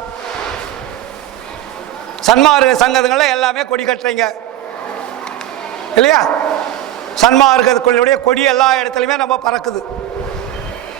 சன்மார்க்க சங்கங்களை எல்லாமே கொடி கட்டுறீங்க இல்லையா? சன்மார்க்கத்துக்குள்ளுடைய கொடி எல்லா இடத்துலையுமே நம்ம பறக்குது.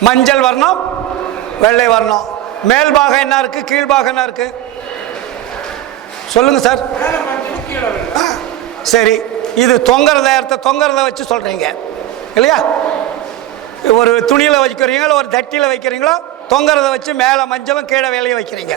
மஞ்சள் வர்ணம், வெள்ளை வர்ணம். மேல் பாகம் என்ன இருக்கு, கீழ்பாகம் என்ன இருக்கு சொல்லுங்க சார். சரி, இது தொங்கறத வச்சு சொல்றீங்க இல்லையா? ஒரு துணியில வைக்கிறீங்களோ ஒரு தட்டியில வைக்கிறீங்களோ, தொங்கறத வச்சு மேல மஞ்சளும் கீழே வேலையை வைக்கிறீங்க.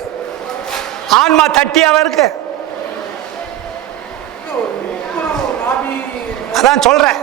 ஆன்மா தட்டியாவே இருக்கு. அதான் சொல்றேன்,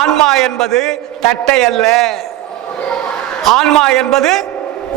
ஆன்மா என்பது தட்டை அல்ல. ஆன்மா என்பது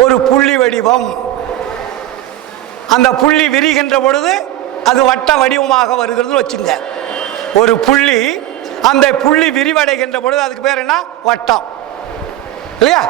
ஒரு புள்ளி வடிவம். அந்த புள்ளி விரிகின்ற பொழுது அது வட்ட வடிவமாக வருகிறது வச்சுங்க. ஒரு புள்ளி, அந்த புள்ளி விரிவடைகின்ற பொழுது அதுக்கு பேர் என்ன? வட்டம் இல்லையா?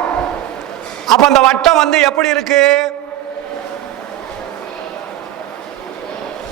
அப்ப அந்த வட்டம் எப்படி இருக்கு?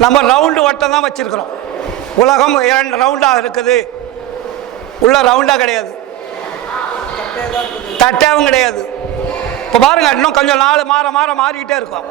நம்ம ரவுண்டு வட்டம் தான் வச்சிருக்கிறோம். உலகம் 2 ரவுண்டாக இருக்குது. உள்ள ரவுண்டா கிடையாது, தட்டாவும் கிடையாது. இப்போ பாருங்க, இன்னும் கொஞ்சம் நாள் மாறிக்கிட்டே இருக்கும்.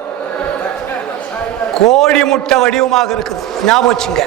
கோழி முட்டை வடிவமாக இருக்குது. ஞாபகம் வச்சுங்க,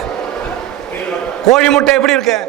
கோழி முட்டை எப்படி இருக்கு?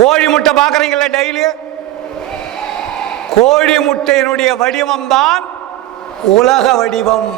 கோழி முட்டை பார்க்குறீங்களா டெய்லி? கோழி முட்டையினுடைய வடிவம் தான் உலக வடிவம்.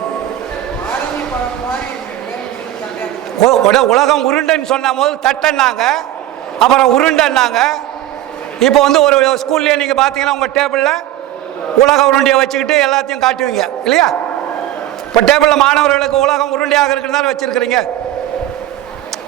உலகம் உருண்டைன்னு சொன்ன முதல் தட்டன்னாங்க, அப்புறம் உருண்டைன்னாங்க. இப்போ வந்து ஒரு ஸ்கூல்லேயே நீங்கள் பார்த்தீங்கன்னா உங்கள் டேபிளில் உலக உருண்டையை வச்சுக்கிட்டு எல்லாத்தையும் காட்டுவீங்க இல்லையா? இப்போ டேபிளில் மாணவர்களுக்கு உலகம் உருண்டையாக இருக்குன்னு வச்சிருக்கிறீங்க.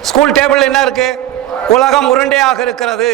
ஸ்கூல் டேபிள் என்ன இருக்கு? உலகம் உருண்டையாக இருக்கிறது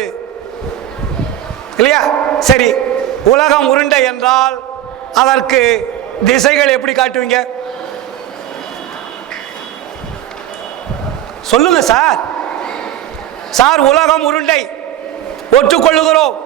இல்லையா? சரி, உலகம் உருண்டை என்றால் அதற்கு திசைகள் எப்படி காட்டுவீங்க? சொல்லுங்க சார். சார், உலகம் உருண்டை ஒற்றுக்கொள்ளுகிறோம்,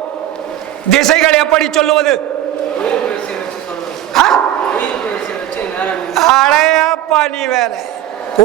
திசைகள் எப்படி சொல்லுவது? அடையப்பா நீ வேற.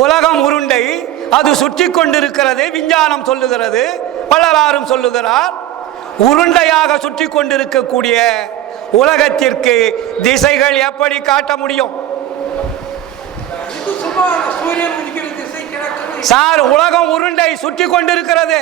உலகம் உருண்டை, அது சுற்றி கொண்டிருக்கிறது, விஞ்ஞானம் சொல்லுகிறது, வள்ளலாரும் சொல்லுகிறார். உருண்டையாக சுற்றி கொண்டிருக்கக்கூடிய உலகத்திற்கு திசைகள் எப்படி காட்ட முடியும்? சார், உலகம் உருண்டை சுற்றி கொண்டிருக்கிறது,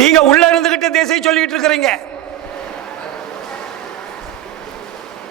நீங்க உள்ள இருந்துகிட்டு திசை சொல்லிட்டு இருக்கிறீங்க.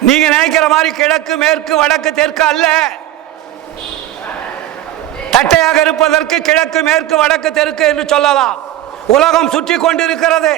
நீங்க நினைக்கிற மாதிரி கிழக்கு மேற்கு வடக்கு தெற்கு அல்ல. தட்டையாக இருப்பதற்கு கிழக்கு மேற்கு வடக்கு தெற்கு என்று சொல்லலாம். உலகம் சுற்றி கொண்டிருக்கிறது.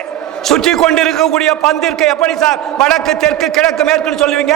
சுற்றி கொண்டிருக்கக்கூடிய பந்திற்கு எப்படி சார் வடக்கு தெற்கு கிழக்கு மேற்குன்னு சொல்லுவீங்க?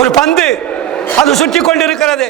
ஒரு பந்து அது சுற்றி கொண்டிருக்கிறது,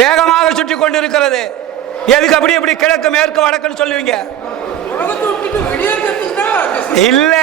வேகமாக சுற்றி கொண்டிருக்கிறது, எதுக்கு அப்படி எப்படி கிழக்கு மேற்கு வடக்குன்னு சொல்லுவீங்க? இல்ல,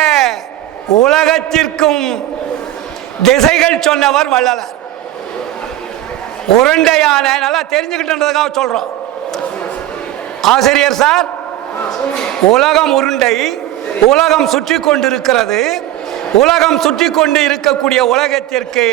உலகத்திற்கும் திசைகள் சொன்னவர் வள்ளலார். உருண்டையான நல்லா தெரிஞ்சுக்கிட்டதுக்காக சொல்றோம். ஆசிரியர் சார், உலகம் உருண்டை, உலகம் சுற்றி கொண்டிருக்கிறது, உலகம் சுற்றி கொண்டு இருக்கக்கூடிய உலகத்திற்கு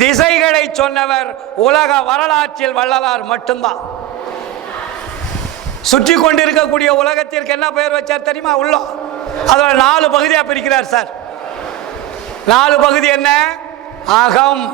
திசைகளை சொன்னவர் உலக வரலாற்றில் வள்ளலார் மட்டும்தான். சுற்றி கொண்டிருக்கக்கூடிய உலகத்திற்கு என்ன பெயர் வச்சார் தெரியுமா? உள்ளம். அதோட 4 பகுதியாக பிரிக்கிறார் சார். 4 பகுதி என்ன? அகம்.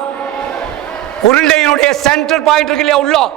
உருண்டையினுடைய சென்டர் பாயிண்ட் இருக்கு இல்லையா, உள்ளம்.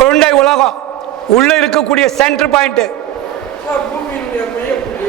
உருண்டை உலகம், உள்ள இருக்கக்கூடிய சென்டர் பாயிண்ட்,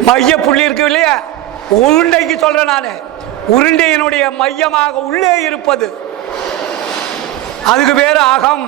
மைய புள்ளி இருக்கு இல்லையா? உருண்டைக்கு சொல்றேன் நானு. உருண்டையினுடைய மையமாக உள்ளே இருப்பது அதுக்கு பேரு அகம்.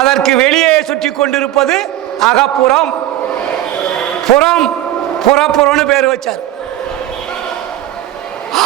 அதற்கு வெளியே சுற்றி கொண்டிருப்பது அகப்புறம். புறம், புறப்புறம்னு பேர் வச்சார்.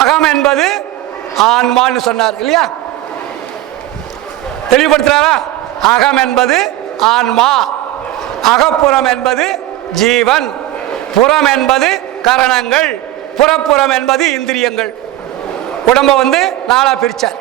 அகம் என்பது ஆன்மான்னு சொன்னார் இல்லையா? தெளிவுபடுத்துறாரா? அகம் என்பது ஆன்மா, அகப்புறம் என்பது ஜீவன், புறம் என்பது கரணங்கள், புறப்புறம் என்பது இந்திரியங்கள். உடம்ப வந்து 4ஆ பிரிச்சார்.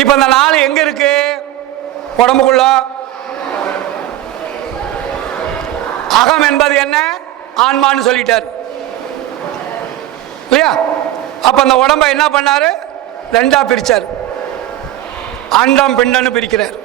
இப்ப இந்த 4 எங்க இருக்கு? உடம்புக்குள்ள. அகம் என்பது என்ன? ஆன்மான்னு சொல்லிட்டார் இல்லையா? அப்ப அந்த உடம்பை என்ன பண்ணாரு? 2ஆ பிரிச்சார். அண்டம் பிண்டம்னு பிரிக்கிறார்.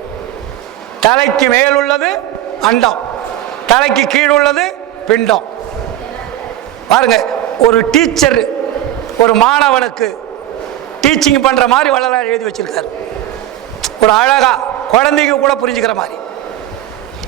தலைக்கு மேல் உள்ளது அண்டம், தலைக்கு கீழ் உள்ளது பிண்டம். பாருங்க, ஒரு டீச்சர் ஒரு மாணவனுக்கு டீச்சிங் பண்ற மாதிரி வள்ளலார் எழுதி வச்சிருக்காரு. ஒரு அழகா குழந்தைக்கு கூட புரிஞ்சுக்கிற மாதிரி.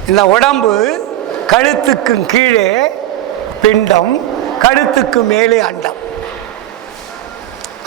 இந்த உடம்பு கழுத்துக்கு கீழே பிண்டம், கழுத்துக்கு மேலே அண்டம்.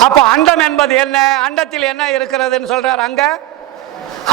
அப்ப அண்டம் என்பது என்ன? அண்டத்தில் என்ன இருக்கிறதுன்னு சொல்றார் அங்க.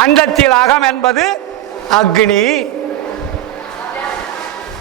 அண்டத்தில் அகம் என்பது அக்னி,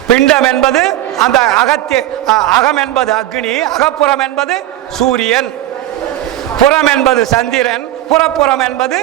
பிண்டம் என்பது அந்த அகம் என்பது அக்னி, அகப்புறம் என்பது சூரியன், புறம் என்பது சந்திரன், புறப்புறம் என்பது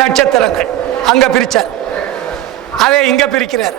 நட்சத்திரங்கள். அங்க பிரிச்சார், அதை இங்க பிரிக்கிறார்.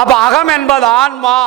அப்ப அகம் என்பது ஆன்மா.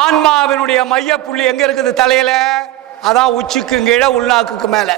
ஆன்மாவினுடைய மைய புள்ளி எங்க இருக்குது? தலையில. அதான் உச்சிக்கு கீழே உள்நாக்குக்கு மேல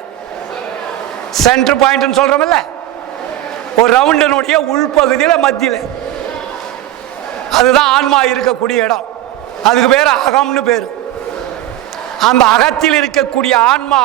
சென்டர் பாயிண்ட் சொல்றோம்ல. ஒரு ரவுண்டினுடைய உள்பகுதியில மத்தியில, அதுதான் ஆன்மா இருக்கக்கூடிய இடம். அதுக்கு பேர் அகம்னு பேரு. அந்த அகத்தில் இருக்கக்கூடிய ஆன்மா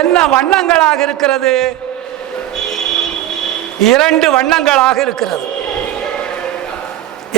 என்ன வண்ணங்களாக இருக்கிறது? 2 வண்ணங்களாக இருக்கிறது.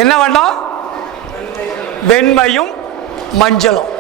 என்ன வண்ணம்? வெண்மையும் மஞ்சளும்.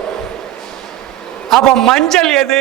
அப்ப மஞ்சள் எது,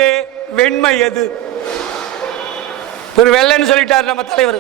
வெண்மை எது? ஒரு வெள்ளைன்னு சொல்லிட்டார் நம்ம தலைவர்.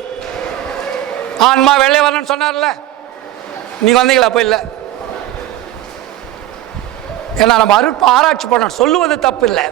ஆன்மா வெள்ளை வரணும்னு சொன்னார்ல, நீங்க வந்தீங்களா? அப்ப இல்லை. ஏன்னா நம்ம ஆராய்ச்சி பண்ணணும். சொல்லுவது தப்பு இல்லை,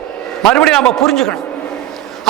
மறுபடியும் நம்ம புரிஞ்சுக்கணும்.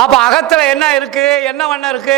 அப்போ அகத்தில் என்ன இருக்கு, என்ன வண்ணம் இருக்கு?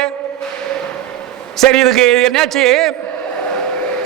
சரி, இதுக்கு என்னாச்சு?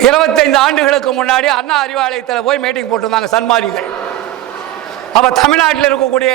25 ஆண்டுகளுக்கு முன்னாடி அண்ணா அறிவாலயத்தில் போய் மீட்டிங் போட்டிருந்தாங்க சன்மாரிகள். அப்போ தமிழ்நாட்டில் இருக்கக்கூடிய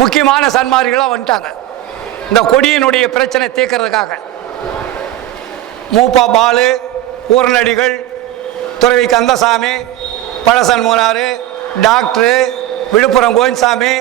முக்கியமான சன்மாரிகளாக வந்துட்டாங்க இந்த கொடியினுடைய பிரச்சனை தீர்க்கறதுக்காக. மூப்பா பாலு, பூரணடிகள், துறவி கந்தசாமி, பழசன் மூனாறு, டாக்டரு, விழுப்புரம் கோவிந்தசாமி,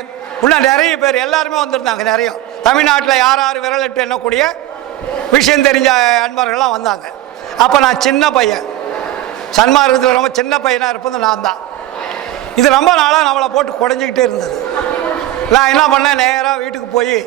இன்னும் நிறைய பேர் எல்லாருமே வந்திருந்தாங்க. நிறைய தமிழ்நாட்டில் யார் விரலிட்டு எண்ணக்கூடிய விஷயம் தெரிஞ்ச அன்பர்கள்லாம் வந்தாங்க. அப்போ நான் சின்ன பையன், சன்மார்க்கத்தில் ரொம்ப சின்ன பையனாக இருப்பது நான் தான். இது ரொம்ப நாளாக நம்மளை போட்டு குறைஞ்சிக்கிட்டே இருந்தது. நான் என்ன பண்ணேன், நேராக வீட்டுக்கு போய்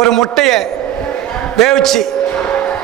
ஒரு முட்டையை வேவிச்சு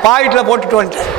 பாக்கெட்டில் போட்டுட்டு வந்துட்டேன்.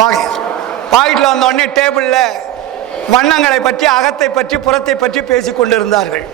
வாங்க, பாக்கெட்டில் வந்த உடனே டேபிளில் வண்ணங்களை பற்றி, அகத்தை பற்றி, புறத்தை பற்றி பேசி கொண்டிருந்தார்கள்.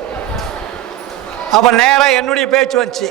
அப்போ நேராக என்னுடைய பேச்சு வந்துச்சு.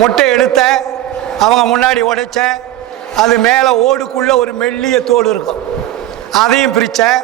முட்டை எடுத்த அவங்க முன்னாடி உடைச்சேன். அது மேலே ஓடுக்குள்ளே ஒரு மெல்லிய தோடு இருக்கும், அதையும் பிரித்தேன்.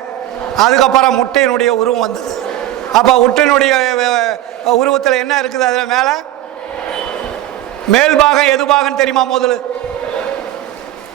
அதுக்கப்புறம் முட்டையினுடைய உருவம் வந்தது. அப்போ முட்டையினுடைய உருவத்தில் என்ன இருக்குது? அதில் மேலே மேல் பாகம் எது பாகம்னு தெரியுமா? முதல்ல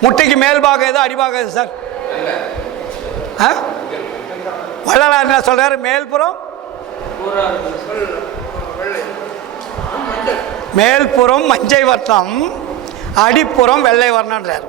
முட்டைக்கு மேல் பாகம் எது, அடிபாகம் எது சார்? வள்ளலார் என்ன சொல்றாரு? மேல்புறம் மேல்புறம் மஞ்சள் வர்ணம், அடிப்புறம் வெள்ளை வர்ணன்றார்.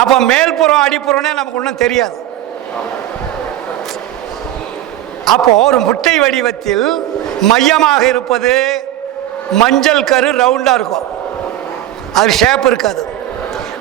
அப்போ மேல்புறம் அடிப்புறம்னே நமக்கு ஒன்றும் தெரியாது. அப்போ ஒரு முட்டை வடிவத்தில் மையமாக இருப்பது மஞ்சள் கரு, ரவுண்டாக இருக்கும், அது ஷேப் இருக்காது.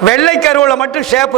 வெள்ளை கருவில் மட்டும் ஷேப்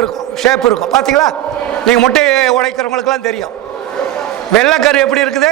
இருக்கும். பார்த்தீங்களா? நீங்கள் முட்டையை உடைக்கிறவங்களுக்கெல்லாம் தெரியும். வெள்ளைக்கரு எப்படி இருக்குது?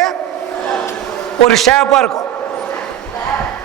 ஒரு ஷேப்பாக இருக்கும்.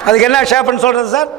அதுக்கு என்ன ஷேப்புன்னு சொல்கிறது சார்?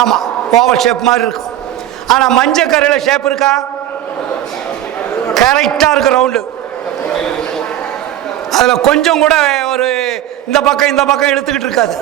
ஆமாம், ஓவல் ஷேப் மாதிரி இருக்கும். ஆனால் மஞ்சள் கருவில் ஷேப் இருக்கா? கரெக்டாக இருக்கு, ரவுண்டு. அதில் கொஞ்சம் கூட ஒரு இந்த பக்கம் இழுத்துக்கிட்டு இருக்காது.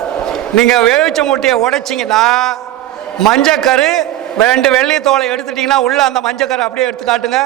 நீங்கள் வேவிச்ச முட்டையை உடைச்சிங்கன்னா மஞ்சக்கரு 2 வெள்ளை தோலை எடுத்துட்டிங்கன்னா உள்ள அந்த மஞ்சக்கரு அப்படியே எடுத்து காட்டுங்க,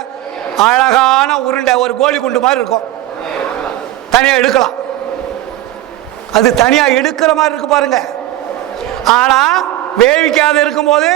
அழகான உருண்டை, ஒரு கோழி குண்டு மாதிரி இருக்கும். தனியாக எடுக்கலாம், அது தனியாக எடுக்கிற மாதிரி இருக்கு பாருங்க. ஆனால் வேவிக்காது இருக்கும்போது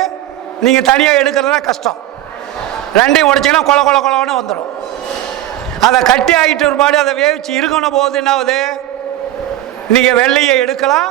நீங்கள் தனியாக எடுக்கிறதுனா கஷ்டம். 2ஐயும் உடைச்சிங்கன்னா கொல கொல கொலன்னு வந்துடும். அதை கட்டி ஆகிட்டு ஒருபாடு அதை வேவிச்சு இருக்கணும் போது என்ன ஆகுது? நீங்கள் வெள்ளையை எடுக்கலாம்,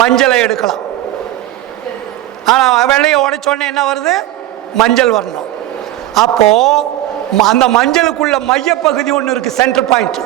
மஞ்சளை எடுக்கலாம். ஆனால் வெள்ளையை உடைச்சோடனே என்ன வருது? மஞ்சள் வரணும். அப்போது அந்த மஞ்சளுக்குள்ள மையப்பகுதி ஒன்று இருக்குது, சென்டர் பாயிண்ட்.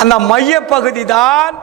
அந்த மையப்பகுதி தான்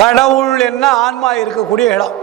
கடவுள் என்ன ஆன்மா இருக்கக்கூடிய இடம்.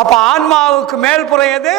அப்போ ஆன்மாவுக்கு மேல்புறம் எது?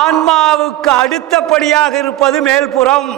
ஆன்மாவுக்கு அடுத்தபடியாக இருப்பது மேல்புறம்.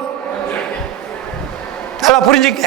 நல்லா புரிஞ்சுக்க.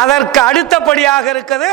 அதற்கு அடுத்தபடியாக இருக்குது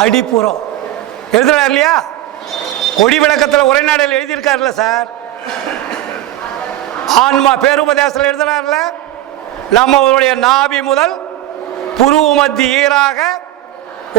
அடிப்புறம். எழுதுறாரு இல்லையா? கொடி விளக்கத்தில் உரைநடையில் எழுதியிருக்காருல்ல சார், ஆன்மா பேருபதேசத்தில் எழுதுறாருல, நம்மளுடைய நாபி முதல் புருவ மத்தி ஈராக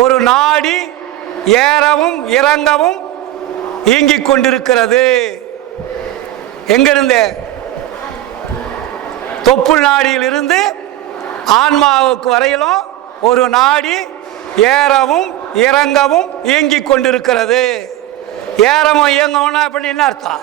ஒரு நாடி ஏறவும் இறங்கவும் இயங்கிக் கொண்டிருக்கிறது. எங்கிருந்து? தொப்புள் நாடியில் இருந்து ஆன்மாவுக்கு வரையிலும் ஒரு நாடி ஏறவும் இறங்கவும் இயங்கிக் கொண்டிருக்கிறது. ஏறவும் இயங்கவும்னா அப்படின்னு என்ன அர்த்தம்?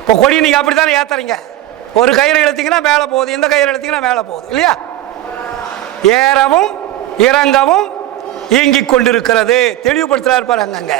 இப்போ கொடி நீங்கள் அப்படி தானே ஏற்றுறீங்க. ஒரு கயிறு இழுத்தீங்கன்னா மேலே போகுது, இந்த கயிறு இழுத்தீங்கன்னா மேலே போகுது இல்லையா? ஏறவும் இறங்கவும் இயங்கிக் கொண்டிருக்கிறது தெளிவுபடுத்துறாரு பாருங்க அங்க.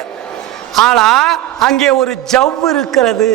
ஆனால் அங்கே ஒரு ஜவ் இருக்கிறது,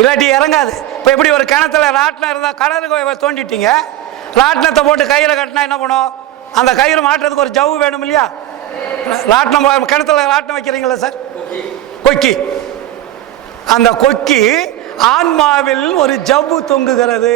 இல்லாட்டி இறங்காது. இப்போ எப்படி ஒரு கிணத்துல ராட்டினம் இருந்தால் கிணறு தோண்டிட்டீங்க, ராட்டினத்தை போட்டு கயிறை கட்டினா என்ன பண்ணும்? அந்த கயிறு மாட்டுறதுக்கு ஒரு ஜவ்வு வேணும் இல்லையா? ராட்டினம் கிணத்துல ராட்டினம் வைக்கிறீங்களா சார்? கொக்கி. அந்த கொக்கி ஆன்மாவில் ஒரு ஜவ்வு தொங்குகிறது.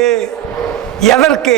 எதற்கு?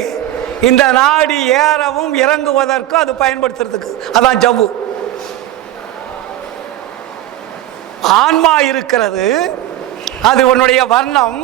இந்த நாடி ஏறவும் இறங்குவதற்கு அது பயன்படுத்துறதுக்கு. அதான் ஜவ்வு. ஆன்மா இருக்கிறது, அது உன்னுடைய வர்ணம்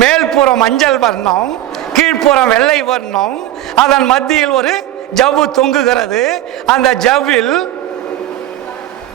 மேல்புறம் மஞ்சள் வர்ணம், கீழ்ப்புறம் வெள்ளை வர்ணம், அதன் மத்தியில் ஒரு ஜவ்வு தொங்குகிறது. அந்த ஜவ்வில்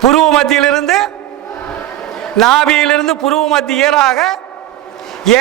புருவ மத்தியிலிருந்து நாபியிலிருந்து புருவ மத்தியராக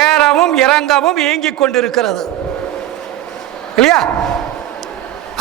ஏறவும் இறங்கவும் இயங்கிக் கொண்டிருக்கிறது இல்லையா?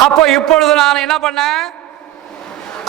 அப்போ இப்பொழுது நான் என்ன பண்ணேன்?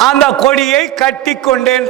அந்த கொடியை கட்டி கொண்டேன்.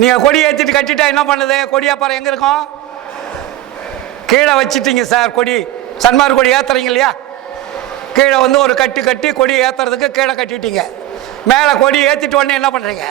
நீங்க கொடி ஏற்றிட்டு கட்டிட்டா என்ன பண்ணுது? கொடியாப்பாறை எங்க இருக்கும்? கீழே வச்சிட்டீங்க சார். கொடி சன்மார் கொடி ஏத்துறீங்க இல்லையா? கீழே வந்து ஒரு கட்டி கட்டி கொடி ஏத்துறதுக்கு கீழே கட்டிட்டீங்க. மேலே கொடி ஏற்றிட்டு உடனே என்ன பண்ணுறீங்க?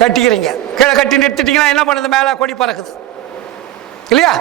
கட்டிக்கிறீங்க. கீழே கட்டி நிறுத்திட்டீங்கன்னா என்ன பண்ணுது? மேலே கொடி பறக்குது இல்லையா?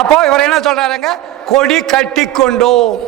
அப்போ இவர் என்ன சொல்றாருங்க? கொடி கட்டி கொண்டோம்.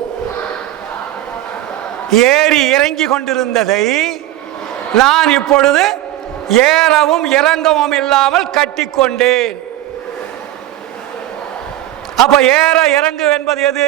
ஏறி இறங்கி கொண்டிருந்ததை நான் இப்பொழுது ஏறவும் இறங்கவும் இல்லாமல் கட்டி கொண்டேன். அப்ப ஏற இறங்கு என்பது எது?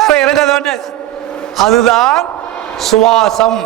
ஏற இறங்கு அதுதான் சுவாசம்.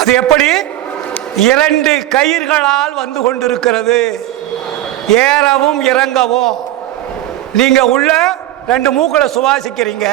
அது எப்படி? 2 கயிர்களால் வந்து கொண்டிருக்கிறது. ஏறவும் இறங்கவும். நீங்க உள்ள 2 மூக்களை சுவாசிக்கிறீங்க.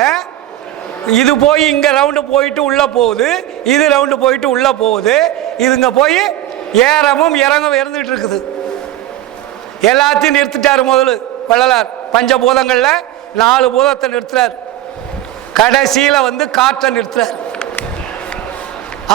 இது போய் இங்க ரவுண்டு போயிட்டு உள்ள போகுது, இது ரவுண்டு போயிட்டு உள்ள போகுது. இதுங்க போய் ஏறவும் இறங்கவும் இருந்துட்டு இருக்குது. எல்லாத்தையும் நிறுத்திட்டாரு முதல்ல வள்ளலார். பஞ்சபூதங்கள்ல 4 பூதத்தை நிறுத்துறார். கடைசியில வந்து காற்றை நிறுத்துறார்.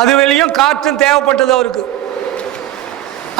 அது வெளியும் காற்றும் தேவைப்பட்டது அவருக்கு.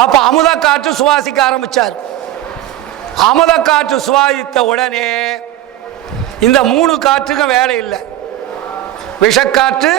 அப்ப அமுத காற்று சுவாசிக்க ஆரம்பிச்சார். அமுத காற்று சுவாசித்த உடனே இந்த 3 காற்றுக்கும் வேலை இல்லை. விஷக்காற்று,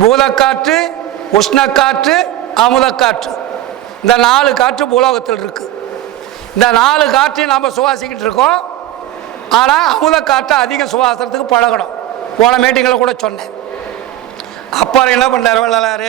பூதக்காற்று, உஷ்ணக்காற்று, அமுதக்காற்று. இந்த 4 காற்று பூலோகத்தில் இருக்கு. இந்த 4 காற்றையும் நாம் சுவாசிக்கிட்டு இருக்கோம். ஆனால் அமுத காற்றை அதிகம் சுவாசத்துக்கு பழகணும். போன மீட்டிங்கில் கூட சொன்னேன். அப்புறம் என்ன பண்ணுறார் வள்ளலார்?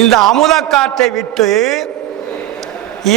இந்த அமுத காற்றை விட்டு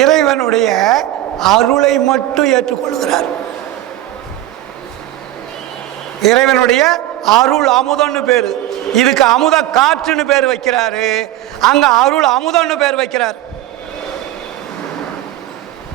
இறைவனுடைய அருளை மட்டும் ஏற்றுக்கொள்கிறார். இறைவனுடைய அருள் அமுதன்னு பேரு. இதுக்கு அமுத காற்றுன்னு பேர் வைக்கிறாரு. அங்க அருள் அமுதன்னு பேர் வைக்கிறார்.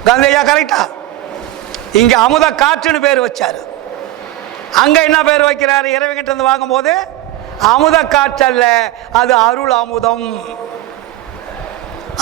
கந்தையா கரெக்டா? இங்க அமுத காற்றுன்னு பேர் வச்சாரு. அங்க என்ன பேர் வைக்கிறாரு? இறைவன்கிட்ட இருந்து வாங்கும் போது அமுத காற்றல்ல, அது அருள் அமுதம்.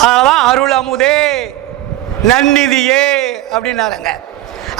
அதான் அருள் அமுதே நன்னிதியே அப்படின்னாருங்க.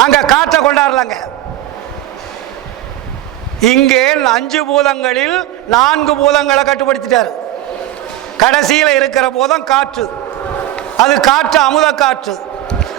அங்க காற்றை கொண்டாடலாங்க. இங்கே 5 பூதங்களில் 4 பூதங்களை கட்டுப்படுத்திட்டார். கடைசியில் இருக்கிற பூதம் காற்று. அது காற்று அமுத காற்று.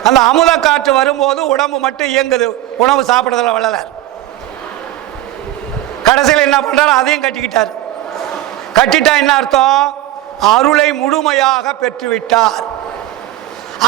அந்த அமுத காற்று வரும்போது உடம்பு மட்டும் இயங்குது. உணவு சாப்பிடுறதுல வள்ளலார் கடைசியில் என்ன பண்றாரு? அதையும் கட்டிக்கிட்டார். கட்டிட்டா என்ன அர்த்தம்? அருளை முழுமையாக பெற்றுவிட்டார்.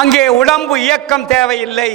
அங்கே உடம்பு இயக்கம் தேவையில்லை.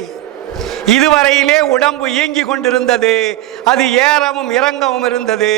இதுவரையிலே உடம்பு இயங்கி கொண்டிருந்தது. அது ஏறவும் இறங்கவும் இருந்தது.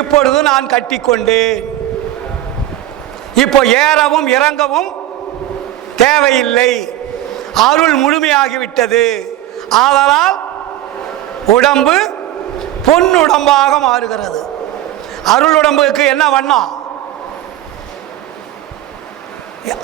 இப்பொழுது நான் கட்டிக்கொண்டேன். இப்போ ஏறவும் இறங்கவும் தேவையில்லை. அருள் முழுமையாகிவிட்டது. ஆதலால் உடம்பு பொன்னுடம்பாக மாறுகிறது. அருள் உடம்புக்கு என்ன வண்ணம்?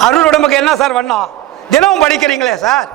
அருள் உடம்புக்கு என்ன சார் வண்ணம்? தினமும் படிக்கிறீங்களே சார்.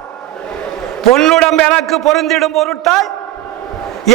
பொன்னுடம்பு எனக்கு பொருந்திடும் பொருட்டாய்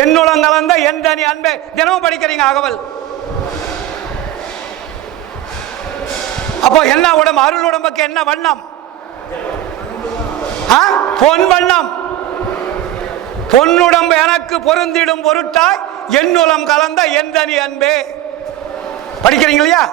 என்னுடன் கலந்த என் தனி அன்பே. தினமும் படிக்கிறீங்க அகவல். அப்போ என்ன உடம்பு? அருள் உடம்புக்கு என்ன வண்ணம்? பொன் வண்ணம். பொன்னுடம்பு எனக்கு பொருந்திடும் பொருட்டாய் என்னுலம் கலந்த என் தனி அன்பே. படிக்கிறீங்க இல்லையா?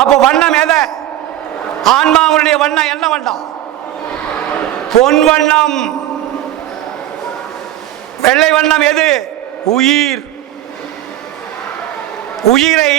அப்போ வண்ணம் எதை? ஆன்மாவுடைய வண்ணம் என்ன வண்ணம்? பொன் வண்ணம். வெள்ளை வண்ணம் எது? உயிர். உயிரை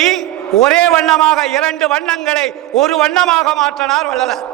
ஒரே வண்ணமாக 2 வண்ணங்களை ஒரு வண்ணமாக மாற்றினார் வள்ளலார்.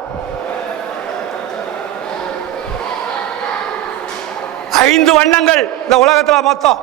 5 வண்ணங்கள் இந்த உலகத்தில் மொத்தம்.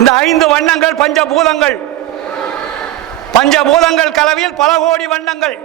இந்த 5 வண்ணங்கள் பஞ்சபூதங்கள். பஞ்சபூதங்கள் கலவையில் பல கோடி வண்ணங்கள்.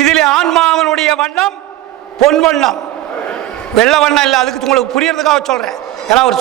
இதில் ஆன்மாவனுடைய வண்ணம் பொன் வண்ணம். வெள்ளை வண்ணம் இல்லை. அதுக்கு உங்களுக்கு புரியறதுக்காக சொல்றேன். ஏன்னா ஒரு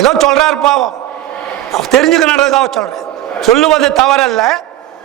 ஏதோ சொல்றாரு பாவம், தெரிஞ்சுக்கணுன்றதுக்காக சொல்றேன். சொல்லுவது தவறல்ல,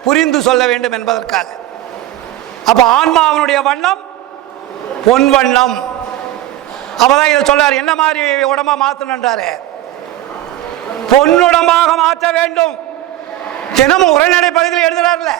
புரிந்து சொல்ல வேண்டும் என்பதற்காக. அப்ப ஆன்மாவனுடைய வண்ணம் பொன் வண்ணம். அப்பதான் இதை சொல்றாரு. என்ன மாதிரி உடம்பா மாத்தணுன்றாரு? பொன்னுடம்பாக மாற்ற வேண்டும். தினமும் உரைநடை பகுதியில் எழுதுறாருல,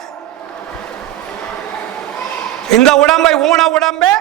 இந்த உடம்பை ஊன உடம்பே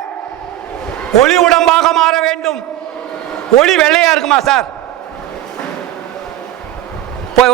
ஒளி உடம்பாக மாற வேண்டும். ஒளி வெள்ளையா இருக்குமா சார்?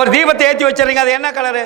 ஒரு தீபத்தை ஏற்றி வச்சிருங்க, அது என்ன கலரு?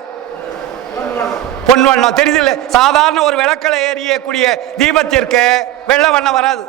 பொன் வண்ணம். தெரியுது? சாதாரண ஒரு விளக்கலை எரியக்கூடிய தீபத்திற்கு வெள்ளை வண்ணம் வராது,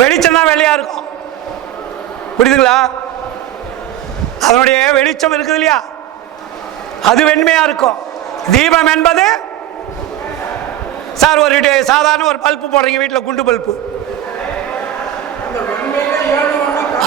வெளிச்சம் தான் வெள்ளையா இருக்கும். புரியுதுங்களா? அதனுடைய வெளிச்சம் இருக்குது இல்லையா, அது வெண்மையா இருக்கும். தீபம் என்பது சார் ஒரு சாதாரண ஒரு பல்பு போடுறீங்க வீட்டில், குண்டு பல்பு,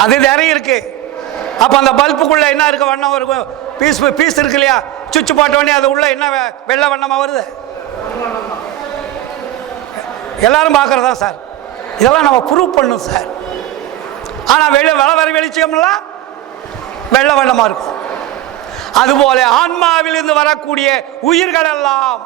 அது நிறைய இருக்கு. அப்ப அந்த பல்புக்குள்ள என்ன இருக்கு? வண்ணம் ஒரு பீஸ் இருக்கு இல்லையா, சுவிட்ச் போட்ட உடனே அது உள்ள என்ன வெள்ளை வண்ணமா வருது? எல்லாரும் பார்க்கறதா சார். இதெல்லாம் நம்ம ப்ரூவ் பண்ணும் சார். ஆனா வர வெளிச்சம்லாம் வெள்ளை வண்ணமா இருக்கும். அதுபோல ஆன்மாவில் இருந்து வரக்கூடிய உயிர்கள் எல்லாம்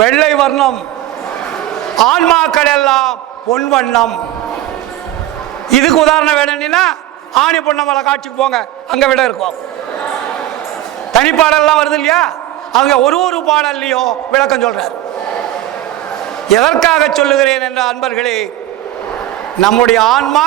வெள்ளை வர்ணம், ஆன்மாக்கள் எல்லாம் பொன் வண்ணம். இதுக்கு உதாரணம் வேணும்னா ஆணி பொன்னமலை காட்சிக்கு போங்க, அங்க விட இருக்கும். தனிப்பாடல்லாம் வருது இல்லையா, அங்க ஒரு பாடல்லையும் விளக்கம் சொல்றார். எதற்காக சொல்லுகிறேன் என்ற அன்பர்களே, நம்முடைய ஆன்மா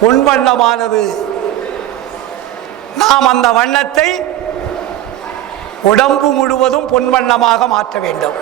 பொன் வண்ணமானது. நாம் அந்த வண்ணத்தை உடம்பு முழுவதும் பொன் வண்ணமாக மாற்ற வேண்டும்.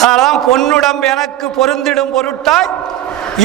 அதனால்தான் பொன்னுடம்பு எனக்கு பொருந்திடும் பொருட்டாய்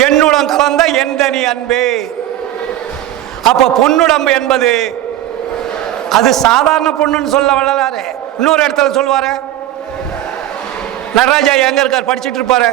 என்னுடன் கலந்த எந்தனி அன்பே. அப்ப பொன்னுடம்பு என்பது அது சாதாரண பொண்ணுன்னு சொல்ல வள்ளலாரு. இன்னொரு இடத்துல சொல்லுவாரு, நடராஜா எங்க இருக்கார், படிச்சுட்டு இருப்பாரு.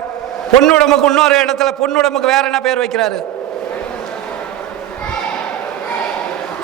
பொன்னுடம்புக்கு இன்னொரு இடத்துல பொன்னுடம்புக்கு வேற என்ன பேர் வைக்கிறாரு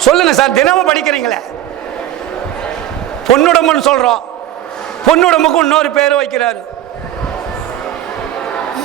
சொல்லுங்க சார், தினமும் படிக்கிறீங்களே. பொன்னுடம்புன்னு சொல்றோம், பொன்னுடம்புக்கு இன்னொரு பேர் வைக்கிறாரு,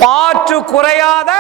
மாற்று குறையாத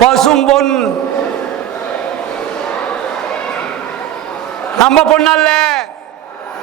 பசும்பொன். நம்ம பொண்ணல்ல,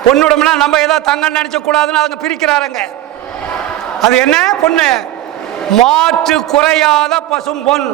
பொன்னுடம்புனா நம்ம ஏதோ தங்கம் நினைச்ச கூடாதுன்னு அவங்க பிரிக்கிறாருங்க. அது என்ன பொண்ணு? மாற்று குறையாத பசும்பொன்.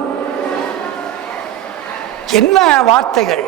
என்ன வார்த்தைகள்!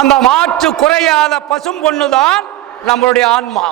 அந்த மாற்று குறையாத பசும் பொண்ணுதான் நம்மளுடைய ஆன்மா.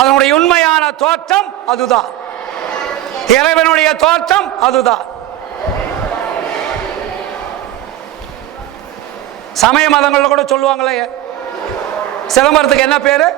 அதனுடைய உண்மையான தோற்றம் அதுதான், இறைவனுடைய தோற்றம் அதுதான். சமய மதங்கள்ல கூட சொல்லுவாங்களே, சிதம்பரத்துக்கு என்ன பேரு?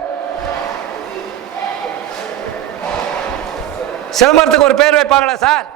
சிதம்பரத்துக்கு ஒரு பேர் வைப்பாங்களா சார்?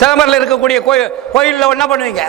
சிதம்பரத்தில் இருக்கக்கூடிய கோயிலில் என்ன பண்ணுவீங்க?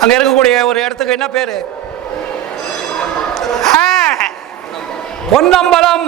அங்க இருக்கக்கூடிய ஒரு இடத்துக்கு என்ன பேரு? பொன்னம்பலம்.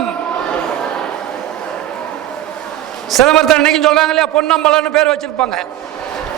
சிதம்பரத்தில் இன்னைக்கு சொல்றாங்க இல்லையா, பொன்னம்பலம்னு பேர் வச்சிருப்பாங்க.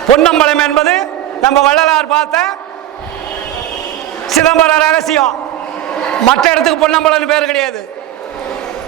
பொன்னம்பலம் என்பது நம்ம வள்ளலார் பார்த்த சிதம்பர ரகசியம். மற்ற இடத்துக்கு பொன்னம்பலம் பேர் கிடையாது.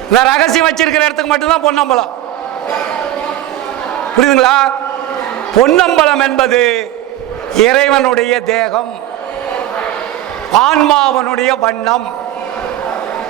இந்த ரகசியம் வச்சிருக்கிற இடத்துக்கு மட்டும்தான் பொன்னம்பலம். புரியுதுங்களா? பொன்னம்பலம் என்பது இறைவனுடைய தேகம், ஆன்மாவனுடைய வண்ணம்.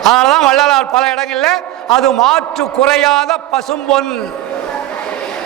அதனாலதான் வள்ளலார் பல இடங்கள்ல அது மாற்று குறையாத பசும்பொன்,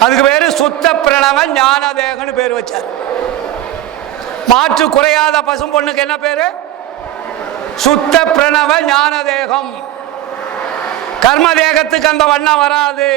அதுக்கு பேரு சுத்த பிரணவ ஞான தேகம்னு பேர் வச்சார். மாற்று குறையாத பசும்பொன்னுக்கு என்ன பேரு? சுத்த பிரணவ ஞான தேகம். கர்ம தேகத்துக்கு அந்த வண்ணம் வராது.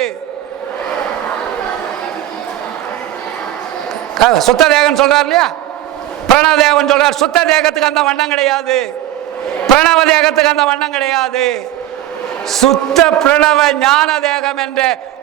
சுத்த தேகம் சொல்றார் இல்லையா, பிரணவ தேவன் சொல்றார். சுத்த தேகத்துக்கு அந்த வண்ணம் கிடையாது, பிரணவ தேகத்துக்கு அந்த வண்ணம் கிடையாது. சுத்த பிரணவ ஞான தேகம் என்ற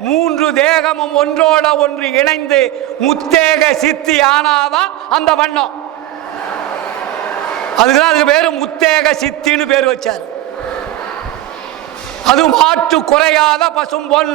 மூன்று தேகமும் ஒன்றோட ஒன்று இணைந்து முத்தேக சித்தி ஆனாதான் அந்த வண்ணம். அதுக்குதான் அதுக்கு பேரு முத்தேக சித்தின்னு பேர் வச்சார். அது மாற்று குறையாத பசும்பொன்,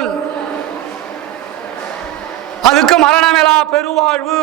அதுக்கு மரணமிலா பெருவாழ்வு.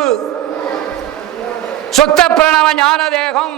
சொத்த பிரணவ ஞான தேகம்,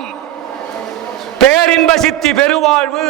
பேரின்ப சித்தி பெருவாழ்வு,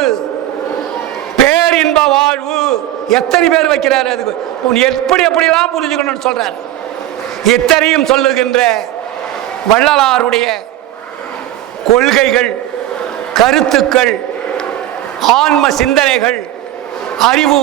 பேரின்ப வாழ்வு. எத்தனை பேர் வைக்கிறாரு? அதுக்கு எப்படி எப்படிலாம் புரிஞ்சுக்கணும்னு சொல்றாரு. இத்தனையும் சொல்லுகின்ற வள்ளலாருடைய கொள்கைகள், கருத்துக்கள், ஆன்ம சிந்தனைகள், அறிவு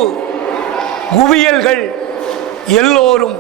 குவியல்கள் எல்லோரும்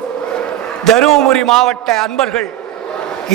தருமபுரி மாவட்ட அன்பர்கள்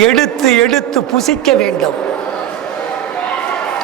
எடுத்து எடுத்து புசிக்க வேண்டும்.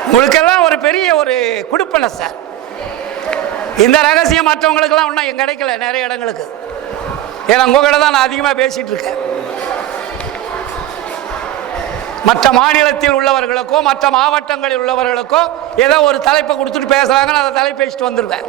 உங்களுக்கெல்லாம் ஒரு பெரிய ஒரு குடுப்பனை சார். இந்த ரகசியம் மற்றவங்களுக்கெல்லாம் ஒன்றும் எங்க கிடைக்கல நிறைய இடங்களுக்கு. ஏன்னா உங்ககிட்ட தான் நான் அதிகமாக பேசிட்டு இருக்கேன். மற்ற மாநிலத்தில் உள்ளவர்களுக்கோ மற்ற மாவட்டங்களில் உள்ளவர்களுக்கோ ஏதோ ஒரு தலைப்பை கொடுத்துட்டு பேசுறாங்க, நான் அதை தலைப்பு பேசிட்டு வந்துடுவேன்.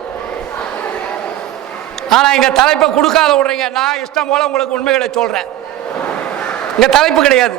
ஆனால் இங்கே தலைப்பை கொடுக்காத விடுறீங்க. நான் இஷ்டம் போல உங்களுக்கு உண்மைகளை சொல்றேன். இங்கே தலைப்பு கிடையாது.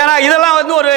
ஏன்னா இதெல்லாம் வந்து ஒரு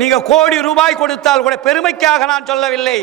நீங்க கோடி ரூபாய் கொடுத்தால் கூட பெருமைக்காக நான் சொல்லவில்லை,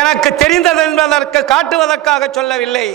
எனக்கு தெரிந்தது என்பதற்கு காட்டுவதற்காக சொல்லவில்லை.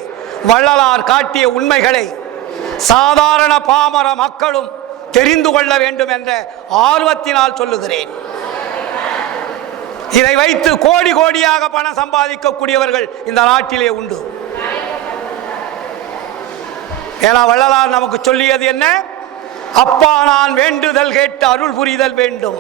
வள்ளலார் காட்டிய உண்மைகளை சாதாரண பாமர மக்களும் தெரிந்து கொள்ள வேண்டும் என்ற ஆர்வத்தினால் சொல்லுகிறேன். இதை வைத்து கோடி கோடியாக பணம் சம்பாதிக்கக்கூடியவர்கள் இந்த நாட்டிலே உண்டு. ஏன்னா வள்ளலார் நமக்கு சொல்லியது என்ன? அப்பா நான் வேண்டுதல் கேட்டு அருள் புரிதல் வேண்டும்,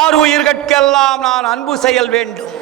ஆறு உயிர்கட்கெல்லாம் நான் அன்பு செயல் வேண்டும்,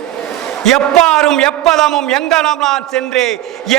எப்பாரும் எப்பதமும் எங்கனம் நான் சென்றே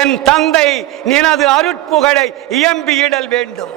என் தந்தை நினது அருட்புகழை இயம்பியிடல் வேண்டும்,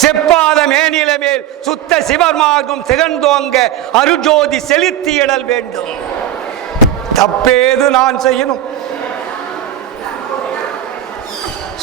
செப்பாத மேனில மேல் சுத்த சிவமாகும் திகழ்ந்தோங்க அருஜோதி செலுத்தியிடல் வேண்டும். தப்பேது நான் செய்யணும்.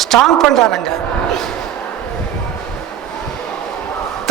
ஸ்ட்ராங் பண்றாங்க.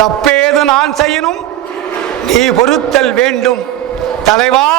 தப்பேது நான் செய்யணும், நீ பொறுத்தல் வேண்டும், தலைவா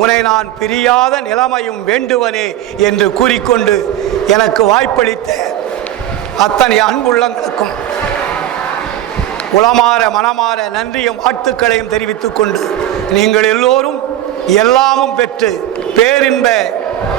உன்னை நான் பிரியாத நிலைமையும் வேண்டுவனே என்று கூறிக்கொண்டு எனக்கு வாய்ப்பளித்த அத்தனை அன்புள்ளங்களுக்கும் உளமாற மனமாற நன்றியும் வாழ்த்துக்களையும் தெரிவித்துக் கொண்டு நீங்கள் எல்லோரும் எல்லாமும் பெற்று பேரின்ப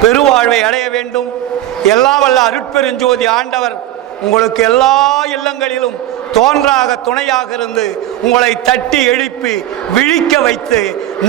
பெருவாழ்வை அடைய வேண்டும். எல்லாம் வல்ல அருட்பெருஞ்சோதி ஆண்டவர் உங்களுக்கு எல்லா இல்லங்களிலும் தோன்றாக துணையாக இருந்து உங்களை தட்டி எழுப்பி விழிக்க வைத்து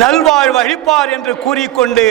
நல்வாழ்வு அளிப்பார் என்று கூறிக்கொண்டு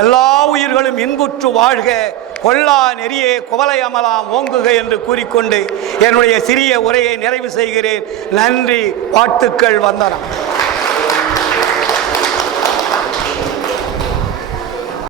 எல்லா உயிர்களும் இன்புற்று வாழ்க, கொல்லா நெறியே குவலை அமலாம் ஓங்குக என்று கூறிக்கொண்டு என்னுடைய சிறிய உரையை நிறைவு செய்கிறேன். நன்றி, வாழ்த்துக்கள், வந்தனம்.